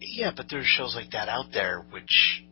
Yeah, but there's shows like that out there which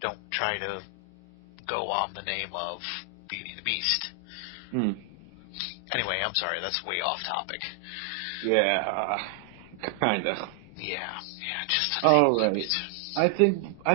don't try to go on the name of Beauty and the Beast. Anyway, I'm sorry, that's way off topic. Yeah, kinda. Yeah, just all right. I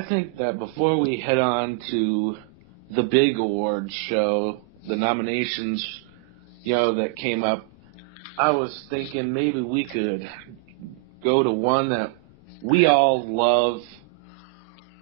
think that before we head on to the big awards show, the nominations, that came up, I was thinking maybe we could go to one that we all love,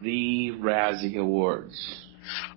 the Razzie Awards.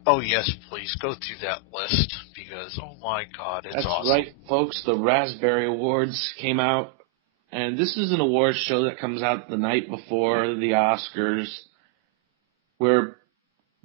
Oh, yes, please, go through that list, because, oh my God, it's awesome. That's right, folks, the Raspberry Awards came out, and this is an awards show that comes out the night before the Oscars, where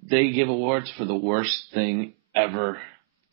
they give awards for the worst thing ever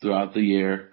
throughout the year.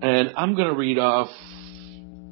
And I'm going to read off,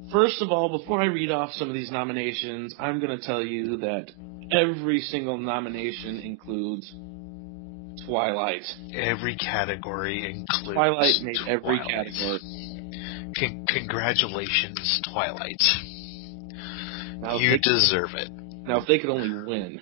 first of all, before I read off some of these nominations, I'm going to tell you that every single nomination includes Twilight. Every category includes Twilight made every category. Congratulations, Twilight. Now, you deserve it. Now, if they could only win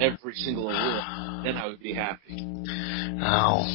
every single award, then I would be happy. Oh.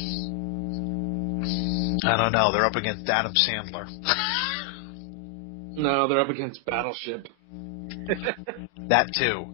I don't know. They're up against Adam Sandler. No, they're up against Battleship. That too.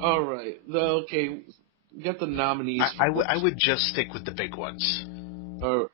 All right. Okay, we got the nominees. I would just stick with the big ones. All right.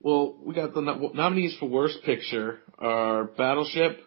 Well, we got the nominees for Worst Picture are Battleship,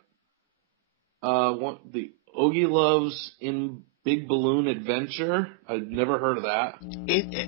the Ogie Loves in Big Balloon Adventure. I'd never heard of that.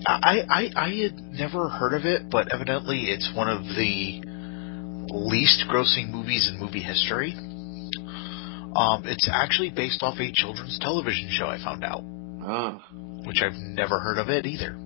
I had never heard of it, but evidently it's one of the least grossing movies in movie history. It's actually based off a children's television show, I found out. Which I've never heard of it either.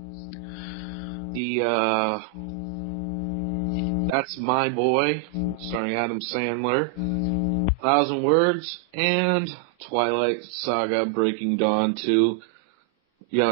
That's My Boy, starring Adam Sandler, 1,000 Words, and Twilight Saga Breaking Dawn 2,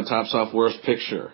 tops off Worst Picture.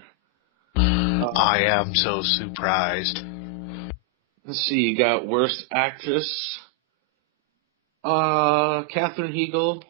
I am so surprised. Let's see, you got Worst Actress, Katherine Heigl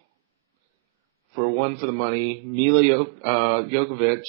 for One for the Money, Mila Jovovich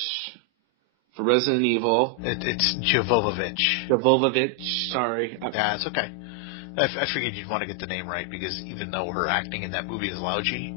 for Resident Evil. It's Jovovich. Jovovich, sorry. Yeah, it's okay. I figured you'd want to get the name right, because even though her acting in that movie is lousy,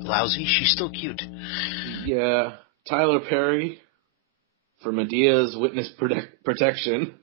she's still cute. Yeah. Tyler Perry for Medea's Witness Protection.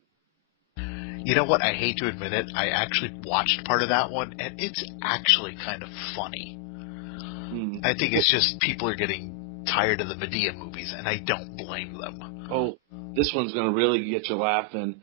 You know what? I hate to admit it. I actually watched part of that one, and it's actually kind of funny. I think it's just people are getting tired of the Medea movies, and I don't blame them. Oh, this one's going to really get you laughing.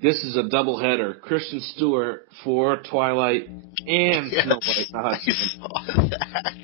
This is a doubleheader. Kristen Stewart for Twilight and Snow White. I saw that.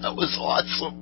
That was awesome.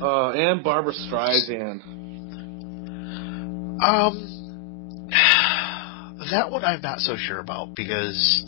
And Barbara Streisand. That one I'm not so sure about, because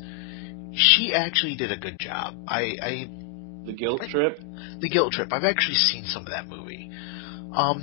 she actually did a good job. The Guilt Trip? The Guilt Trip. I've actually seen some of that movie.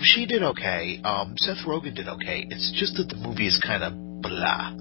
She did okay. Seth Rogen did okay. It's just that the movie is kind of blah.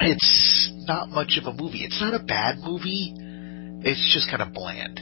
It's not much of a movie. It's not a bad movie. It's just kind of bland.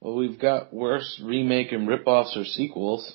Well, we've got worse remake and ripoffs or sequels.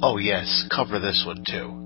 Oh, yes. Cover this one, too.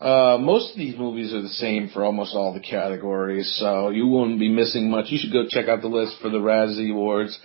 Most of these movies are the same for almost all the categories, so you won't be missing much. You should go check out the list for the Razzie Awards.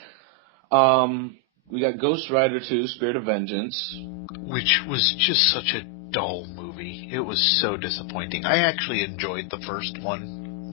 We got Ghost Rider 2, Spirit of Vengeance. Which was just such a dull movie. It was so disappointing. I actually enjoyed the first one.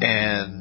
And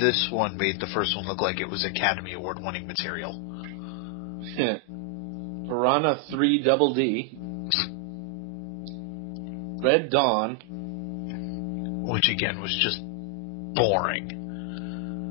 this one made the first one look like it was Academy Award winning material. Piranha 3 Double D. Red Dawn. Which again was just boring.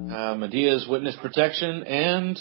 Medea's Witness Protection and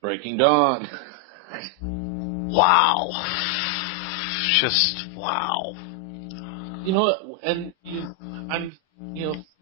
Breaking Dawn. Wow. Just wow. You know what? And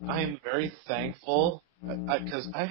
I'm very thankful because I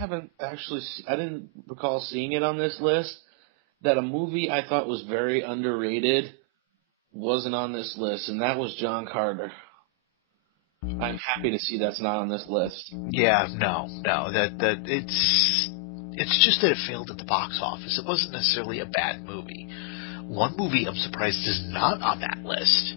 didn't recall seeing it on this list, that a movie I thought was very underrated wasn't on this list, and that was John Carter. I'm happy to see that's not on this list. Yeah, no, that it's just that it failed at the box office. It wasn't necessarily a bad movie. One movie I'm surprised is not on that list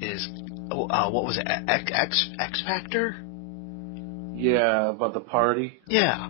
is what was it? X Factor? Yeah, about the party. Yeah,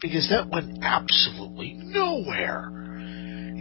because that went absolutely nowhere.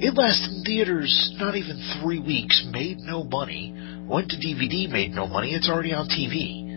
It lasted in theaters not even 3 weeks, made no money, went to DVD, made no money. It's already on TV.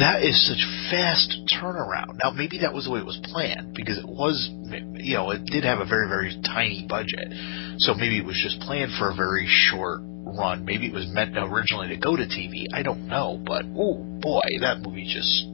That is such fast turnaround. Now, maybe that was the way it was planned, because it was, it did have a very, very tiny budget. So maybe it was just planned for a very short run. Maybe it was meant originally to go to TV. I don't know, but oh boy, that movie just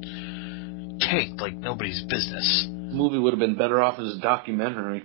tanked like nobody's business. The movie would have been better off as a documentary.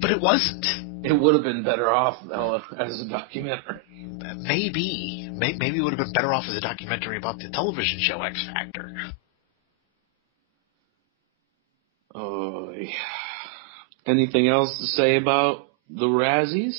But it wasn't. It would have been better off as a documentary. Maybe it would have been better off as a documentary about the television show X Factor. Oh, yeah. Anything else to say about the Razzies?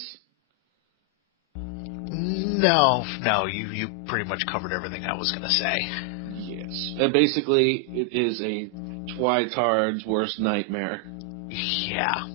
No, you pretty much covered everything I was going to say. Yes. Basically, it is a Twitard's worst nightmare. Yeah.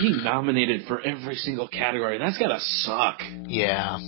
Being nominated for every single category, that's gotta suck. Yeah.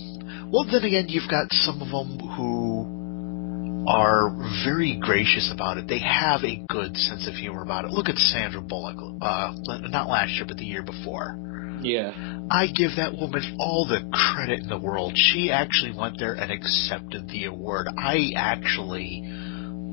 Well, then again, you've got some of them who are very gracious about it. They have a good sense of humor about it. Look at Sandra Bullock, not last year, but the year before. Yeah. I give that woman all the credit in the world. She actually went there and accepted the award. I actually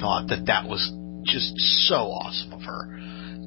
thought that was just so awesome of her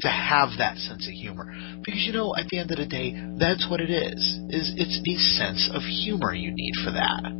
to have that sense of humor. Because, at the end of the day, that's what it is. It's a sense of humor you need for that.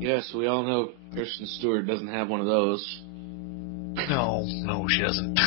Yes, we all know Kristen Stewart doesn't have one of those. No, she doesn't.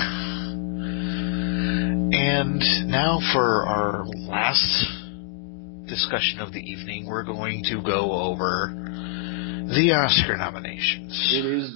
And now for our last discussion of the evening, we're going to go over the Oscar nominations. It is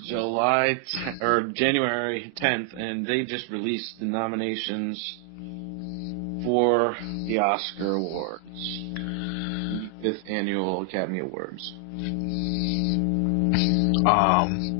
January 10th, and they just released the nominations for the Oscar Awards, 5th Annual Academy Awards.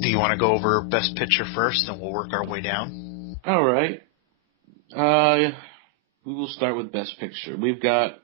Do you want to go over Best Picture first, and we'll work our way down? All right. We will start with Best Picture. We've got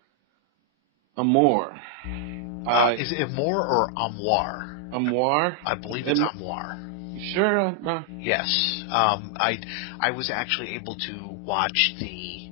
Amour. Is it Amour or Amour? Amour? I believe it's Amour. You sure? Yes. I was actually able to watch the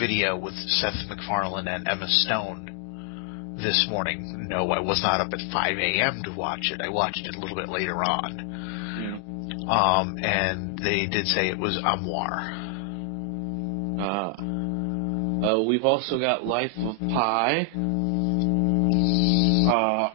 video with Seth MacFarlane and Emma Stone this morning. No, I was not up at 5 a.m. to watch it. I watched it a little bit later on. Yeah. And they did say it was Amour. We've also got Life of Pi,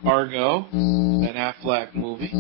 Argo, Ben Affleck movie,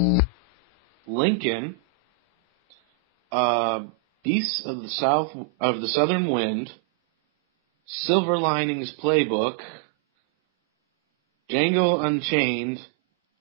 Lincoln, Beasts of the Southern Wind, Silver Linings Playbook, Django Unchained,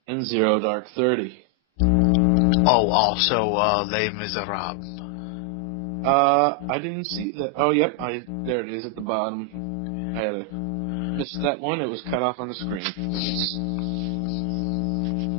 and Zero Dark 30. Oh, also Les Miserables. I didn't see that. Oh, yep, there it is at the bottom. I had to miss that one. It was cut off on the screen.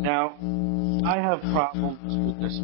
Now, I have problems with this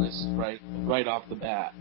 list right off the bat.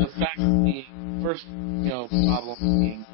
The fact being, first, problem being,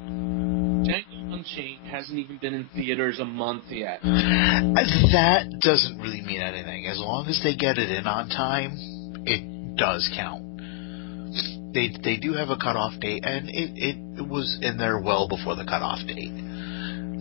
Django Unchained hasn't even been in theaters a month yet. That doesn't really mean anything. As long as they get it in on time, it does count. They do have a cutoff date, and it was in there well before the cutoff date.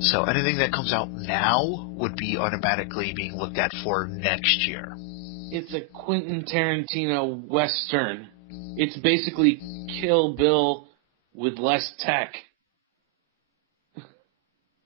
So anything that comes out now would be automatically being looked at for next year. It's a Quentin Tarantino Western. It's basically Kill Bill with less tech.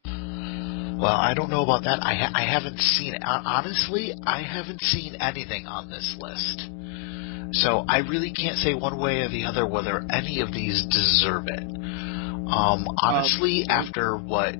Well, I don't know about that. I haven't seen it. Honestly, I haven't seen anything on this list. So I really can't say one way or the other whether any of these deserve it. Honestly, after what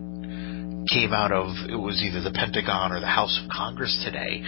came out of, it was either the Pentagon or the House of Congress today,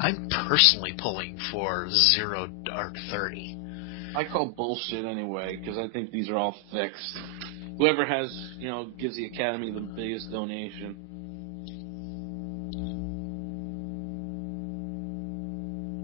I'm personally pulling for Zero Dark 30. I call bullshit anyway, because I think these are all fixed. Whoever has, gives the Academy the biggest donation.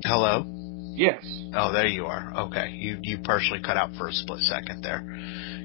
Hello? Yes. Oh, there you are. Okay. You partially cut out for a split second there.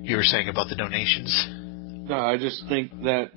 You were saying about the donations? No, I just think that,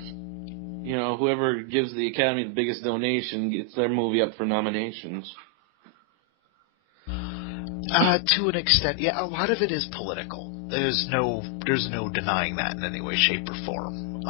whoever gives the Academy the biggest donation gets their movie up for nominations. To an extent, yeah, a lot of it is political. There's no denying that in any way, shape, or form.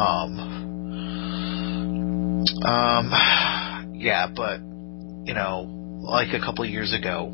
Yeah, but, like a couple of years ago,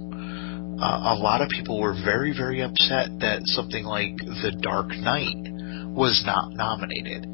a lot of people were very, very upset that something like The Dark Knight was not nominated.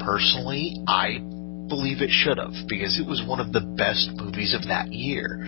Personally, I believe it should have, because it was one of the best movies of that year.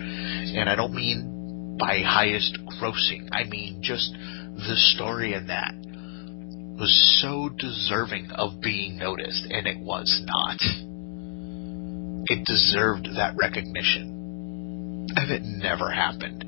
And I don't mean by highest grossing. I mean just the story in that was so deserving of being noticed, and it was not. It deserved that recognition, and it never happened.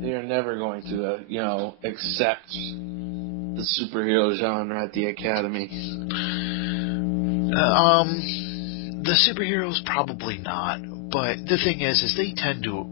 They are never going to, accept the superhero genre at the Academy. The superheroes probably not, but the thing is they tend to,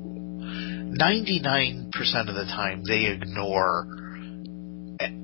99% of the time, they ignore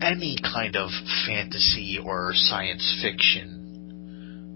any kind of fantasy or science fiction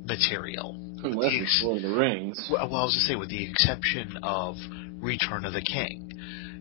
material. Unless it's Lord of the Rings. Well, I was going to say, with the exception of Return of the King.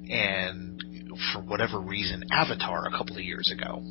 And for whatever reason, Avatar a couple of years ago.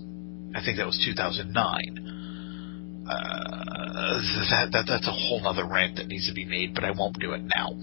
I think that was 2009. That's a whole other rant that needs to be made, but I won't do it now.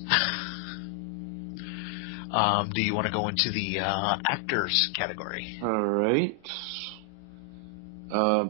Do you want to go into the actors category? All right.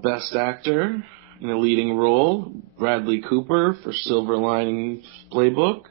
Best actor in a leading role, Bradley Cooper for Silver Linings Playbook,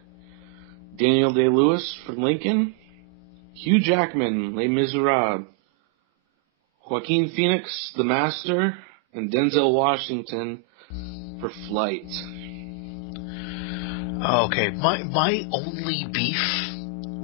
Daniel Day-Lewis for Lincoln, Hugh Jackman, Les Miserables, Joaquin Phoenix, The Master, and Denzel Washington for Flight. Okay, my only beef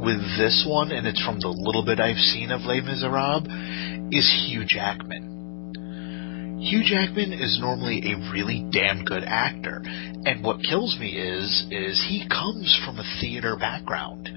with this one, and it's from the little bit I've seen of Les Miserables, is Hugh Jackman. Hugh Jackman is normally a really damn good actor, and what kills me is he comes from a theater background.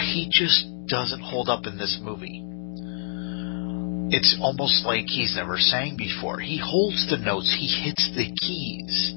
He just doesn't hold up in this movie. It's almost like he's never sang before. He holds the notes, he hits the keys.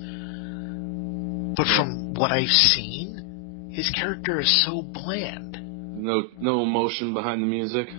But from what I've seen, his character is so bland. No emotion behind the music?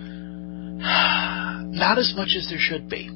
Not as much as there should be.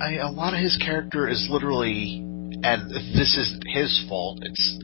A lot of his character is literally, and this isn't his fault, it's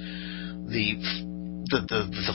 the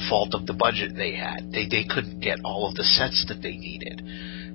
fault of the budget they had. They couldn't get all of the sets that they needed.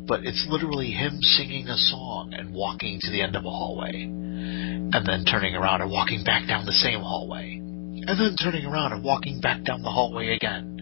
But it's literally him singing a song and walking to the end of a hallway, and then turning around and walking back down the same hallway, and then turning around and walking back down the hallway again,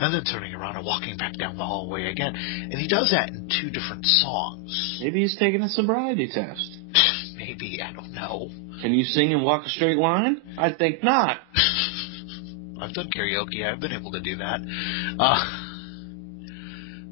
and then turning around and walking back down the hallway again. And he does that in 2 different songs. Maybe he's taking a sobriety test. Maybe, I don't know. Can you sing and walk a straight line? I think not. I've done karaoke. I've been able to do that.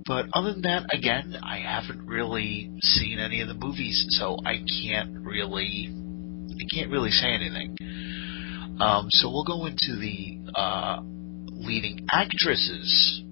But other than that, again, I haven't really seen any of the movies, so I can't really say anything. So we'll go into the leading actresses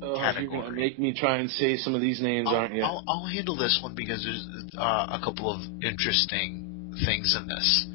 category. You're going to make me try and say some of these names, aren't you? I'll handle this one because there's a couple of interesting things in this.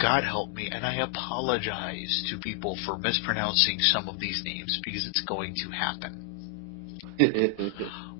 God help me, and I apologize to people for mispronouncing some of these names because it's going to happen.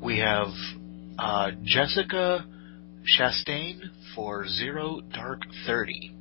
We have Jessica Chastain for Zero Dark 30.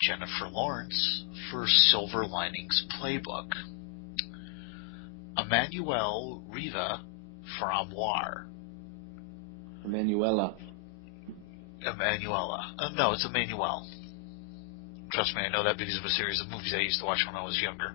Jennifer Lawrence for Silver Linings Playbook. Emmanuelle Riva for Amouar. Emanuela. No, it's Emmanuelle. Trust me, I know that because of a series of movies I used to watch when I was younger.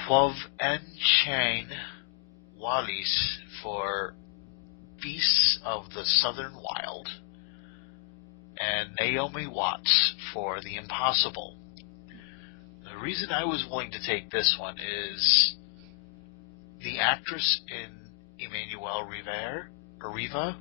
Quovenchain Wallis for Beasts of the Southern Wild, and Naomi Watts for The Impossible. The reason I was willing to take this one is the actress in Emmanuelle Riva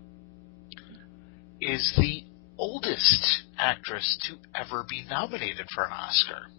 is the oldest actress to ever be nominated for an Oscar.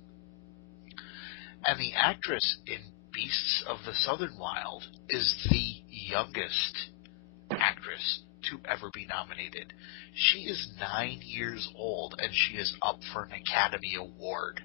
And the actress in Beasts of the Southern Wild is the youngest actress to ever be nominated. She is 9 years old, and she is up for an Academy Award.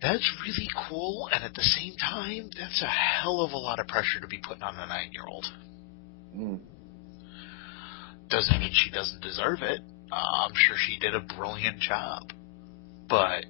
That's really cool, and at the same time, that's a hell of a lot of pressure to be putting on a 9-year-old. Doesn't mean she doesn't deserve it. I'm sure she did a brilliant job. But,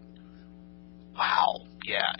wow, yeah.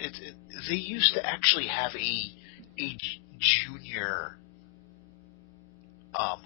They used to actually have a junior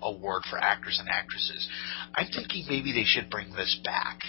award for actors and actresses. I'm thinking maybe they should bring this back.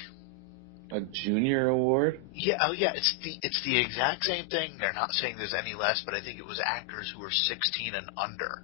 A junior award? Yeah, oh yeah, it's the exact same thing. They're not saying there's any less, but I think it was actors who were 16 and under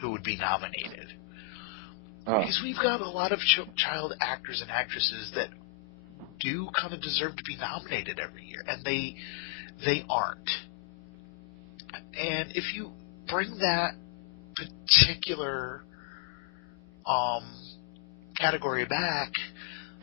who would be nominated. Oh. Because we've got a lot of child actors and actresses that do kind of deserve to be nominated every year, and they aren't. And if you bring that particular category back,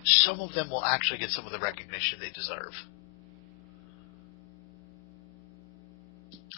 some of them will actually get some of the recognition they deserve.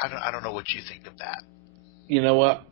I don't know what you think of that. You know what?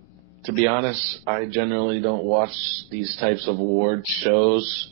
To be honest, I generally don't watch these types of award shows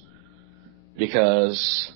because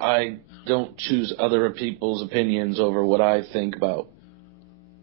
I don't choose other people's opinions over what I think about,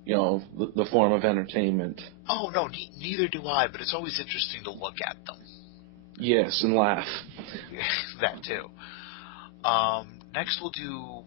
the form of entertainment. Oh, no, neither do I, but it's always interesting to look at them. Yes, and laugh. That too. Next we'll do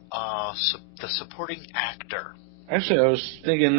the supporting actor. Actually, I was thinking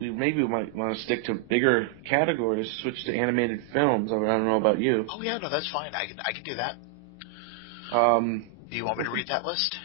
maybe we might want to stick to bigger categories, switch to animated films. I don't know about you. Oh, yeah, no, that's fine. I can do that. Do you want me to read that list?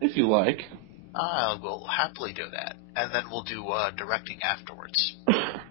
If you like. I will happily do that. And then we'll do directing afterwards.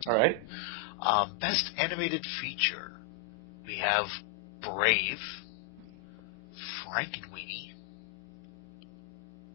All right. Best animated feature. We have Brave, Frankenweenie,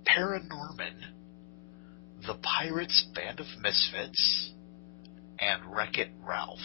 Paranorman, The Pirates Band of Misfits, and Wreck-It Ralph.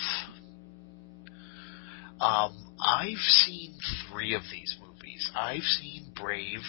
I've seen 3 of these movies. I've seen Brave,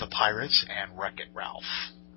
The Pirates, and Wreck-It Ralph.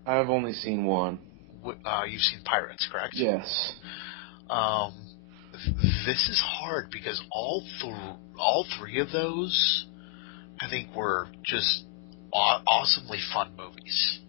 I've only seen one. You've seen Pirates, correct? Yes. This is hard because all 3 of those, I think, were just awesomely fun movies.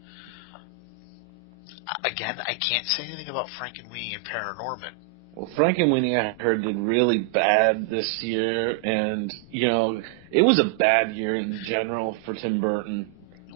Again, I can't say anything about Frankenweenie and Paranorman. Well, Frankenweenie, I heard, did really bad this year, and, it was a bad year in general for Tim Burton.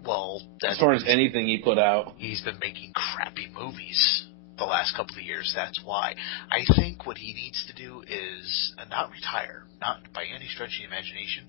Well, as far as anything he put out. He's been making crappy movies the last couple of years. That's why. I think what he needs to do is not retire, not by any stretch of the imagination,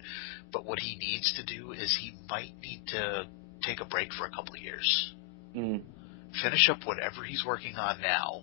but what he needs to do is he might need to take a break for a couple of years. Finish up whatever he's working on now,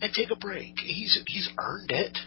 and take a break. He's earned it.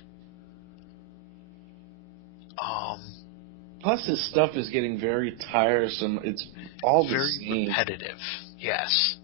Plus, his stuff is getting very tiresome. It's all very repetitive. Yes.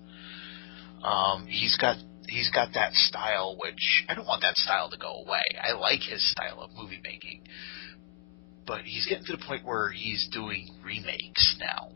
He's got that style, which I don't want that style to go away. I like his style of movie making, but he's getting to the point where he's doing remakes now.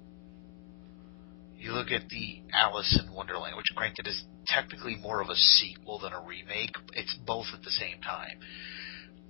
You look at the Alice in Wonderland, which granted is technically more of a sequel than a remake. It's both at the same time.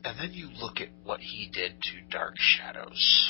And then you look at what he did to Dark Shadows.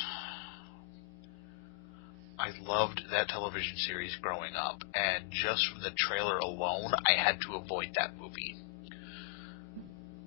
I loved that television series growing up, and just from the trailer alone, I had to avoid that movie.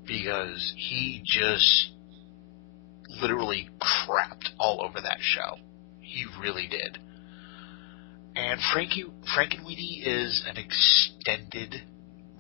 Because he just literally crapped all over that show. He really did. And Frankenweenie is an extended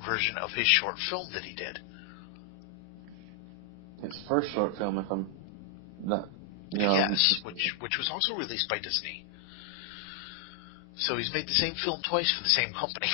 version of his short film that he did. His first short film, if I'm not... Yes, which was also released by Disney. So he's made the same film twice for the same company.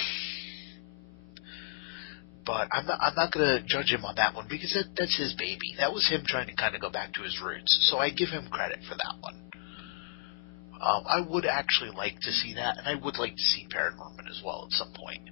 But I'm not going to judge him on that one because that's his baby. That was him trying to kind of go back to his roots. So I give him credit for that one. I would actually like to see that, and I would like to see Paranorman as well at some point.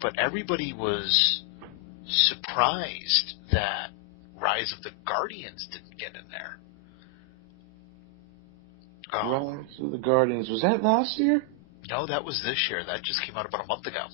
But everybody was surprised that Rise of the Guardians didn't get in there. Rise of the Guardians, was that last year? No, that was this year. That just came out about a month ago.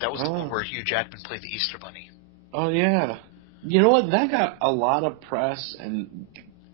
That was the one where Hugh Jackman played the Easter Bunny. Oh, yeah. You know what? That got a lot of press and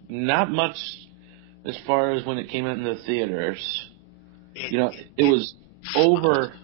not much as far as when it came out in the theaters. It was over...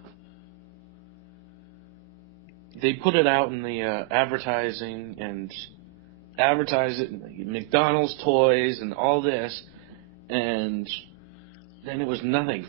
They put it out in the advertising and advertised it in McDonald's toys and all this, and then it was nothing.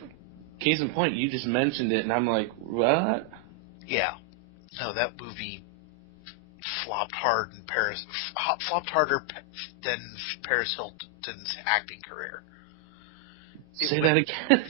Case in point, you just mentioned it, and I'm like, what? Yeah. No, that movie flopped hard in Paris. Flopped harder than Paris Hilton's acting career. Say that again.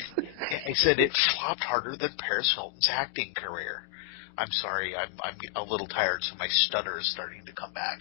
I said it flopped harder than Paris Hilton's acting career. I'm sorry, I'm a little tired, so my stutter is starting to come back.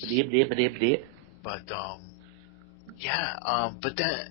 But but that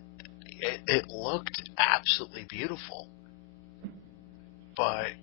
it looked absolutely beautiful, but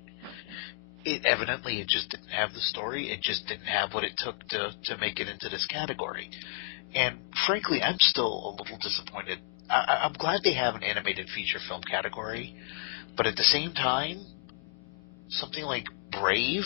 it just didn't have the story. It just didn't have what it took to make it into this category. And frankly, I'm still a little disappointed. I'm glad they have an animated feature film category, but at the same time, something like Brave,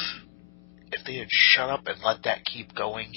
if they had shut up and let that keep going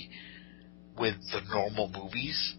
with the normal movies,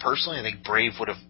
personally, I think Brave would have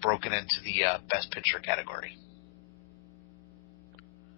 broken into the Best Picture category.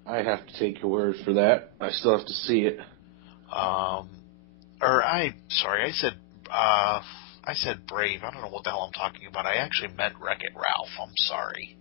I have to take your word for that. I still have to see it. I said Brave. I don't know what the hell I'm talking about. I actually meant Wreck-It Ralph. I'm sorry.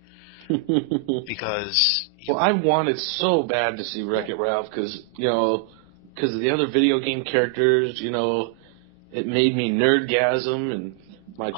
Because... I wanted so bad to see Wreck-It Ralph because of the other video game characters, it made me nerdgasm, and my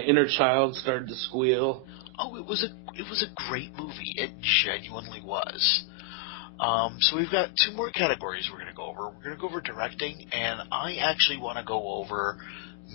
inner child started to squeal. Oh, it was a great movie. It genuinely was. So we've got two more categories we're going to go over. We're going to go over directing, and I actually want to go over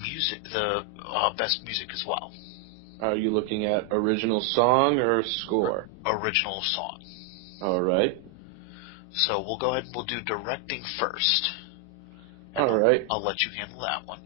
music, the best music as well. Are you looking at original song or score? Original song. All right. So we'll go ahead and we'll do directing first. All right. I'll let you handle that one.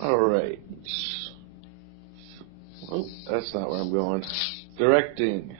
All right. Oh, that's not where I'm going. Directing.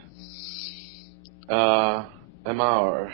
MR.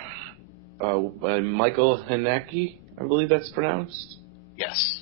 By Michael Haneke, I believe that's pronounced. Yes.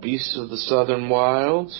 Beasts of the Southern Wild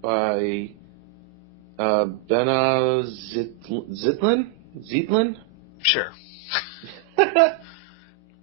by Bena Zeitlin? Sure.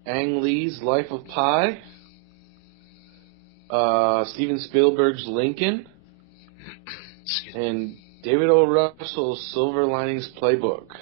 Ang Lee's Life of Pi. Steven Spielberg's Lincoln. And David O. Russell's Silver Linings Playbook.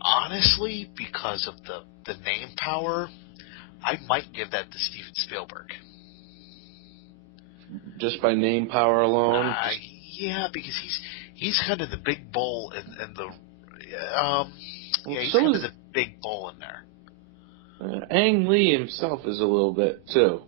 Honestly, because of the name power, I might give that to Steven Spielberg. Just by name power alone? Yeah, because he's kind of the big bull and the he's so kind of the big bull in there. Ang Lee himself is a little bit too.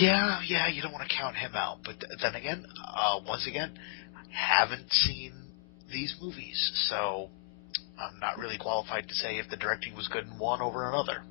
Yeah, you don't want to count him out, but then again, once again, I haven't seen these movies, so I'm not really qualified to say if the directing was good in one over another.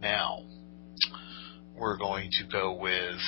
Now, we're going to go with,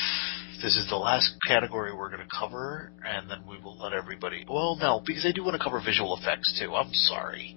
this is the last category we're going to cover, and then we will let everybody, well, no, because I do want to cover visual effects too. I'm sorry.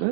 I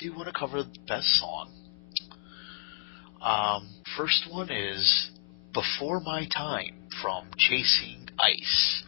do want to cover the best song. First one is Before My Time from Chasing Ice.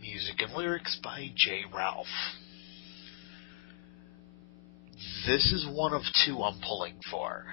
Music and lyrics by J. Ralph. This is one of two I'm pulling for.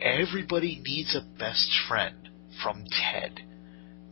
Everybody Needs a Best Friend from Ted.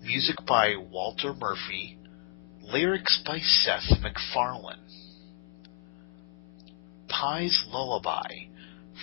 Music by Walter Murphy. Lyrics by Seth MacFarlane. Pi's Lullaby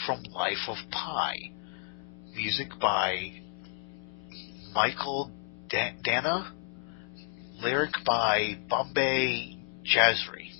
from Life of Pi. Music by Michael Dana. Lyric by Bombay Jazri.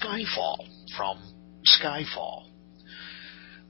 Skyfall from Skyfall.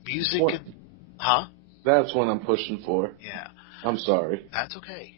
Music and... Huh? That's what I'm pushing for. Yeah. I'm sorry. That's okay.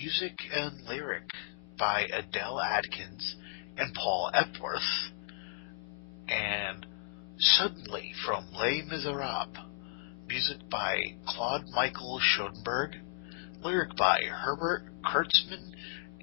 Music and lyric by Adele Adkins and Paul Epworth. And Suddenly from Les Miserables. Music by Claude Michael Schoenberg. Lyric by Herbert Kurtzman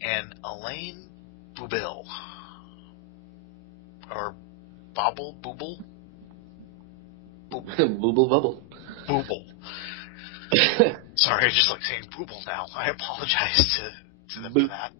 and Elaine Bouble. Or Bobble? Booble? Booble bubble. Booble. Sorry, I just like saying Booble now. I apologize to them for that.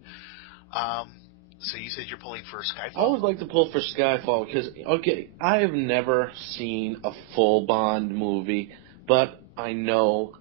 So you said you're pulling for Skyfall? I would like to pull for Skyfall because, okay, I have never seen a full Bond movie, but I know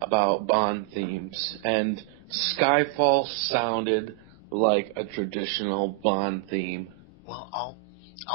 about Bond themes, and Skyfall sounded like a traditional Bond theme. Well, I'll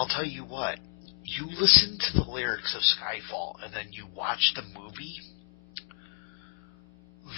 tell you what. You listen to the lyrics of Skyfall, and then you watch the movie.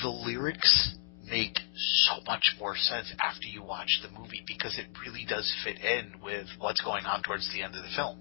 The lyrics make so much more sense after you watch the movie because it really does fit in with what's going on towards the end of the film,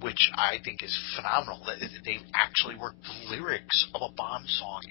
which I think is phenomenal. They've actually worked the lyrics of a Bond song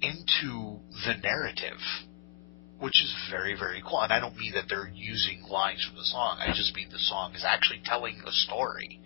into the narrative, which is very, very cool. And I don't mean that they're using lines from the song. I just mean the song is actually telling a story.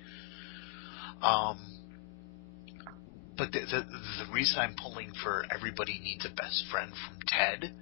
But the reason I'm pulling for Everybody Needs a Best Friend from Ted,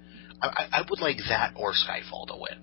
I would like that or Skyfall to win.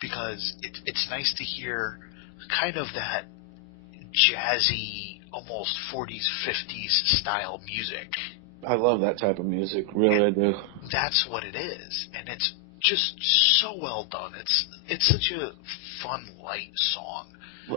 Because it's nice to hear kind of that jazzy, almost 40s, 50s style music. I love that type of music, really. I do. That's what it is, and it's just so well done. It's such a fun, light song.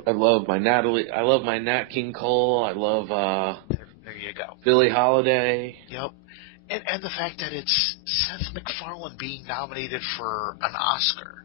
I love my Nat King Cole. I love there you go, Billie Holiday. Yep, and the fact that it's Seth MacFarlane being nominated for an Oscar.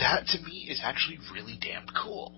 That to me is actually really damn cool.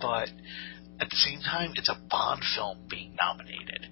But at the same time, it's a Bond film being nominated.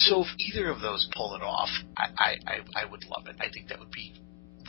So if either of those pull it off, I would love it. I think that would be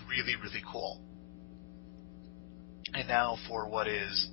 really, really cool. And now for what is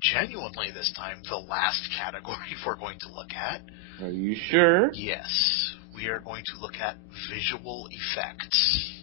genuinely this time the last category we're going to look at. Are you sure? Yes. We are going to look at visual effects.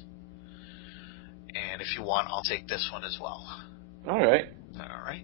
And if you want, I'll take this one as well. All right. All right.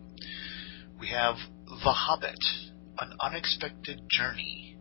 We have The Hobbit, An Unexpected Journey.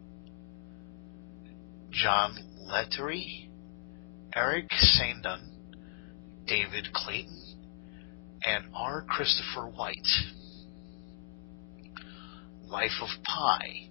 John Lettery, Eric Sandon, David Clayton, and R. Christopher White. Life of Pi,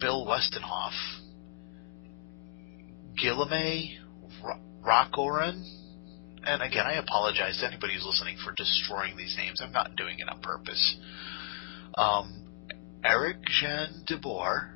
Bill Westenhoff, Guilherme Rockoren, and again, I apologize to anybody who's listening for destroying these names. I'm not doing it on purpose. Eric Jean DeBoer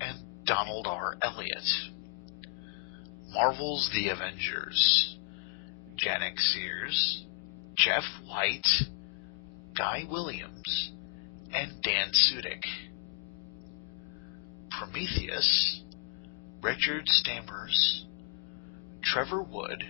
and Donald R. Elliott. Marvel's The Avengers, Janek Sears, Jeff White, Guy Williams, and Dan Sudik. Prometheus, Richard Stammers, Trevor Wood,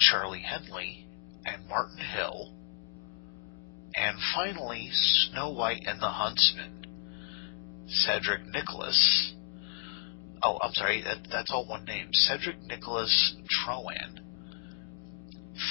Charlie Henley, and Martin Hill. And finally, Snow White and the Huntsman, Cedric Nicholas. Oh, I'm sorry, that's all one name. Cedric Nicholas Trowan,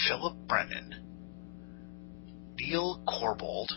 Philip Brennan, Neil Corbold,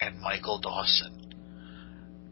and Michael Dawson.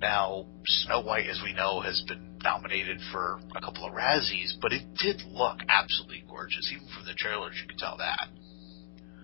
Now, Snow White, as we know, has been nominated for a couple of Razzies, but it did look absolutely gorgeous. Even from the trailers, you could tell that.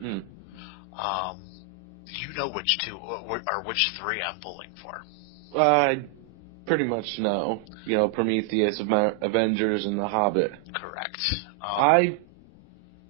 You know which two, or which three I'm pulling for. I pretty much know. You know, Prometheus, Avengers, and The Hobbit. Correct. I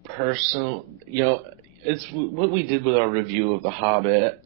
personally, you know, it's what we did with our review of The Hobbit.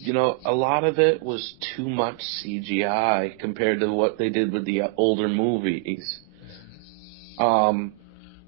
You know, a lot of it was too much CGI compared to what they did with the older movies.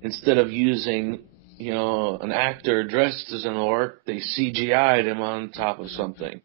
Instead of using, you know, an actor dressed as an orc, they CGI'd him on top of something.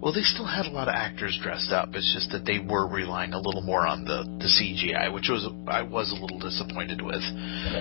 Well, they still had a lot of actors dressed up. It's just that they were relying a little more on the CGI, which I was a little disappointed with.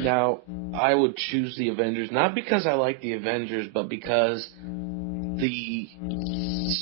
Now, I would choose the Avengers, not because I like the Avengers, but because the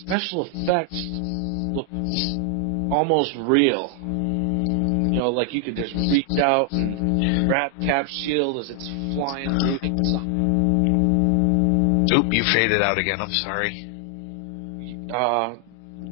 special effects look almost real. You know, like you could just reach out and grab Cap's shield as it's flying through the sun. Oop, you faded out again. I'm sorry.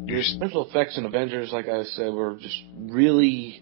Your special effects in Avengers, like I said, were just really,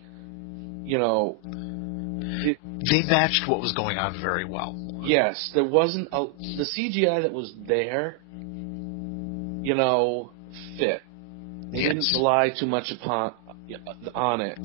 you know... They matched what was going on very well. Yes, there wasn't... the CGI that was there, you know, fit. They didn't rely too much on it.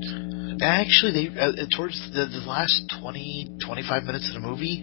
Actually, they towards the last 20-25 minutes of the movie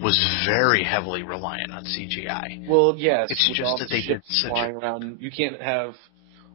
was very heavily reliant on CGI. Well, yes. It's just that they did flying around. You can't have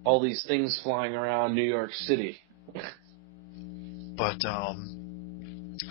all these things flying around New York City. But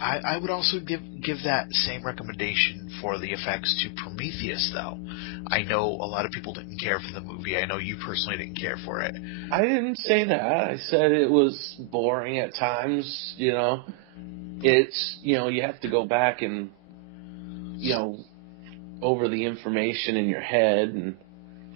I would also give that same recommendation for the effects to Prometheus, though. I know a lot of people didn't care for the movie. I know you personally didn't care for it. I didn't say that. I said it was boring at times, you know. It's, you know, you have to go back and, you know, over the information in your head. And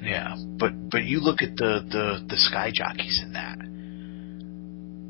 yeah, but you look at the sky jockeys in that.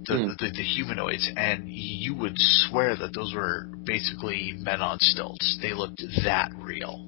The humanoids, and you would swear that those were basically men on stilts. They looked that real.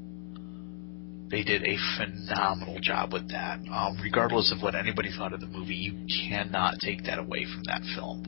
They did a phenomenal job with that. Regardless of what anybody thought of the movie, you cannot take that away from that film.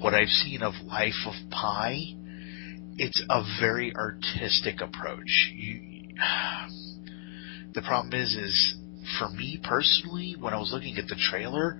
What I've seen of Life of Pi, it's a very artistic approach. The problem is for me personally, when I was looking at the trailer,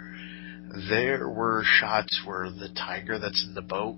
there were shots where the tiger that's in the boat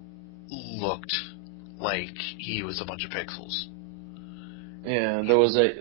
looked like he was a bunch of pixels. Yeah,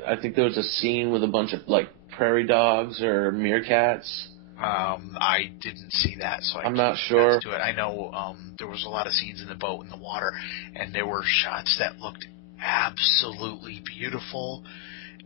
I think there was a scene with a bunch of, like, prairie dogs or meerkats. I didn't see that, so I'm not sure. To it. I know there was a lot of scenes in the boat in the water, and there were shots that looked absolutely beautiful,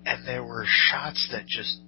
and there were shots that just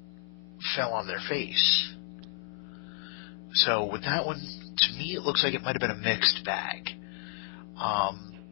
fell on their face. So with that one, to me, it looks like it might have been a mixed bag.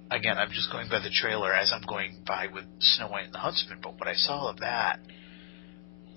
Again, I'm just going by the trailer as I'm going by with Snow White and the Huntsman, but what I saw of that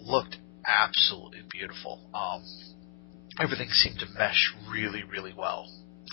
looked absolutely beautiful. Everything seemed to mesh really, really well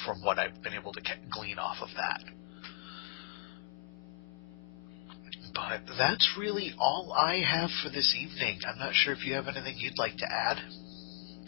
from what I've been able to glean off of that. But that's really all I have for this evening. I'm not sure if you have anything you'd like to add.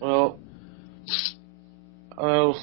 Well, what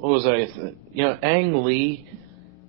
was I? Ang Lee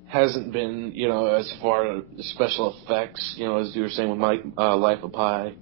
hasn't been, as far as special effects, as you were saying with Life of Pi.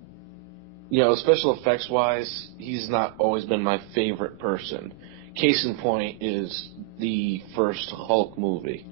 Special effects wise, he's not always been my favorite person. Case in point is the first Hulk movie.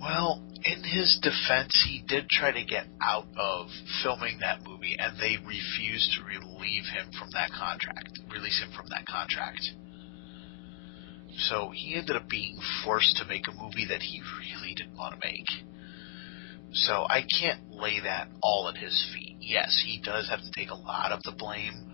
Well, in his defense, he did try to get out of filming that movie, and they refused to release him from that contract. So he ended up being forced to make a movie that he really didn't want to make. So I can't lay that all at his feet. Yes, he does have to take a lot of the blame,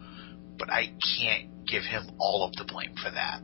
but I can't give him all of the blame for that.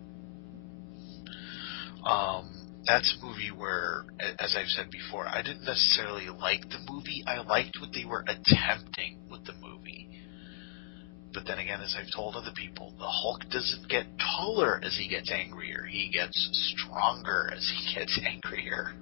That's a movie where, as I've said before, I didn't necessarily like the movie. I liked what they were attempting with the movie. But then again, as I've told other people, the Hulk doesn't get taller as he gets angrier. He gets stronger as he gets angrier.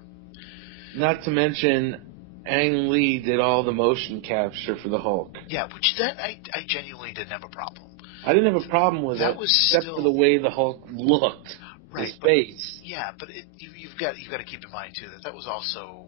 Not to mention, Ang Lee did all the motion capture for the Hulk. Yeah, which then I genuinely didn't have a problem. I didn't have a problem with that, except for the way the Hulk looked. Right, his face. Yeah, but you've got to keep in mind too that was also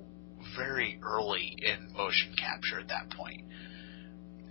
very early in motion capture at that point.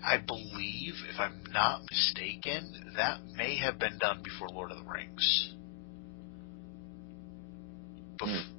I believe, if I'm not mistaken, that may have been done before Lord of the Rings.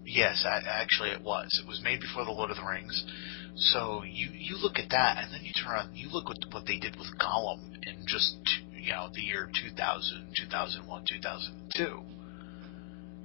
Yes, actually it was. It was made before the Lord of the Rings. So you look at that, and then you turn around and you look at what they did with Gollum in just the year 2000, 2001, 2002.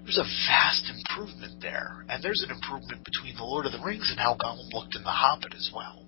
There's a vast improvement there, and there's an improvement between the Lord of the Rings and how Gollum looked in The Hobbit as well.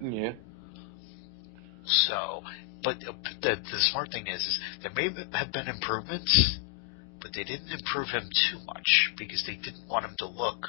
Yeah. So, but the smart thing is there may have been improvements, but they didn't improve him too much because they didn't want him to look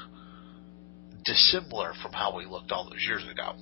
dissimilar from how he looked all those years ago,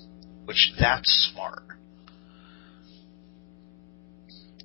which that's smart.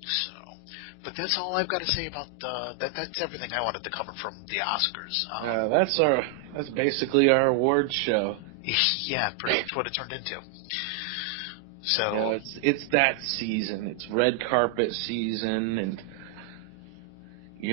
So, but that's all I've got to say about that's everything I wanted to cover from the Oscars. That's basically our awards show. Yeah, pretty much what it turned into. So it's that season. It's red carpet season, and we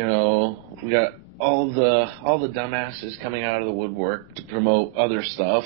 got all the dumbasses coming out of the woodwork to promote other stuff.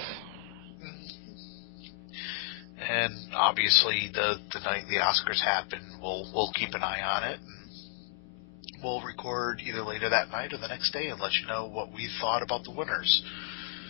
And obviously, the night the Oscars happen, we'll keep an eye on it. And we'll record either later that night or the next day and let you know what we thought about the winners.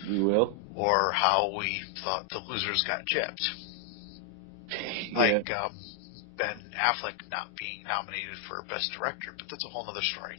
We will. Or how we thought the losers got gypped. Yeah. Like Ben Affleck not being nominated for Best Director, but that's a whole other story.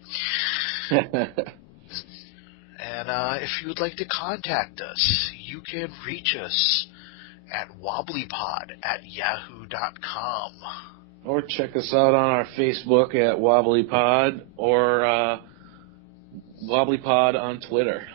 And if you would like to contact us, you can reach us at wobblypod@yahoo.com. Or check us out on our Facebook at Wobblypod, or Wobblypod on Twitter.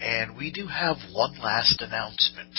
And we do have one last announcement.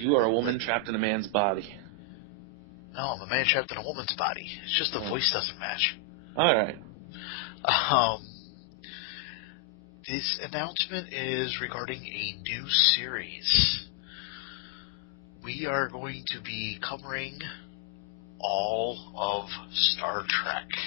You are a woman trapped in a man's body. No, I'm a man trapped in a woman's body. It's just the voice doesn't match. All right. This announcement is regarding a new series. We are going to be covering all of Star Trek.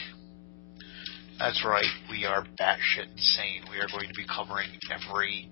That's right, we are batshit insane. We are going to be covering every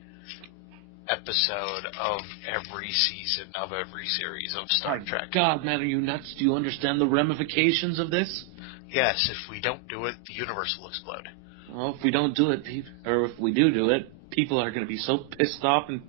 episode of every season of every series of Star Trek. God, man, are you nuts? Do you understand the ramifications of this? Yes, if we don't do it, the universe will explode. Well, if we don't do it, or if we do it, people are going to be so pissed off and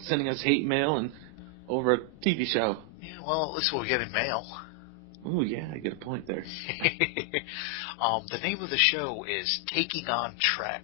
sending us hate mail and over a TV show. Yeah, well, at least we'll get in mail. Oh, yeah, I get a point there. The name of the show is Taking on Trek,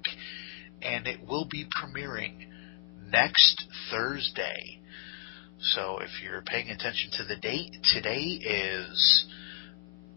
and it will be premiering next Thursday. So if you're paying attention to the date, today is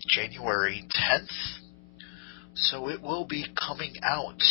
January 10th. So it will be coming out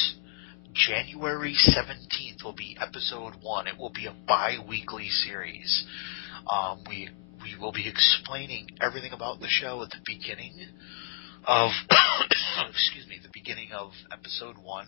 January 17th will be episode 1. It will be a bi-weekly series. We will be explaining everything about the show at the beginning of the beginning of episode 1.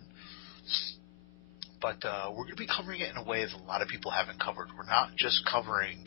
But we're going to be covering it in a way that a lot of people haven't covered. We're not just covering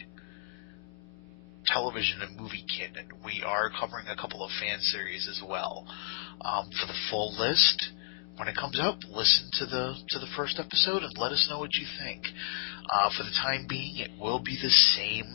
television and movie canon. We are covering a couple of fan series as well. For the full list, when it comes out, listen to the first episode and let us know what you think. For the time being, it will be the same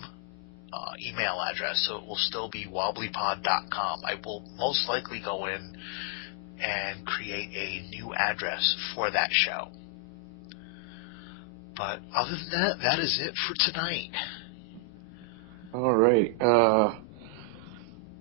email address, so it will still be wobblypod.com. I will most likely go in and create a new address for that show. But other than that, that is it for tonight. All right.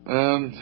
And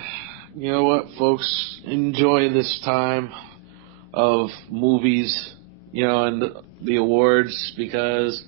you know what, folks? Enjoy this time of movies, and the awards, because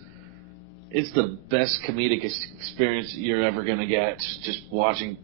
it's the best comedic experience you're ever going to get, just watching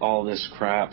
all this crap.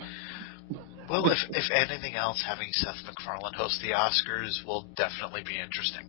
Well, if anything else, having Seth MacFarlane host the Oscars will definitely be interesting.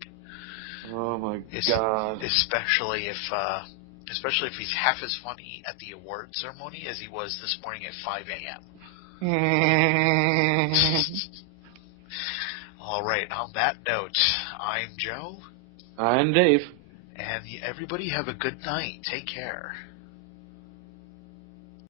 Oh my God! Especially if he's half as funny at the award ceremony as he was this morning at 5 a.m. All right. On that note, I'm Joe. I'm Dave. And everybody have a good night. Take care.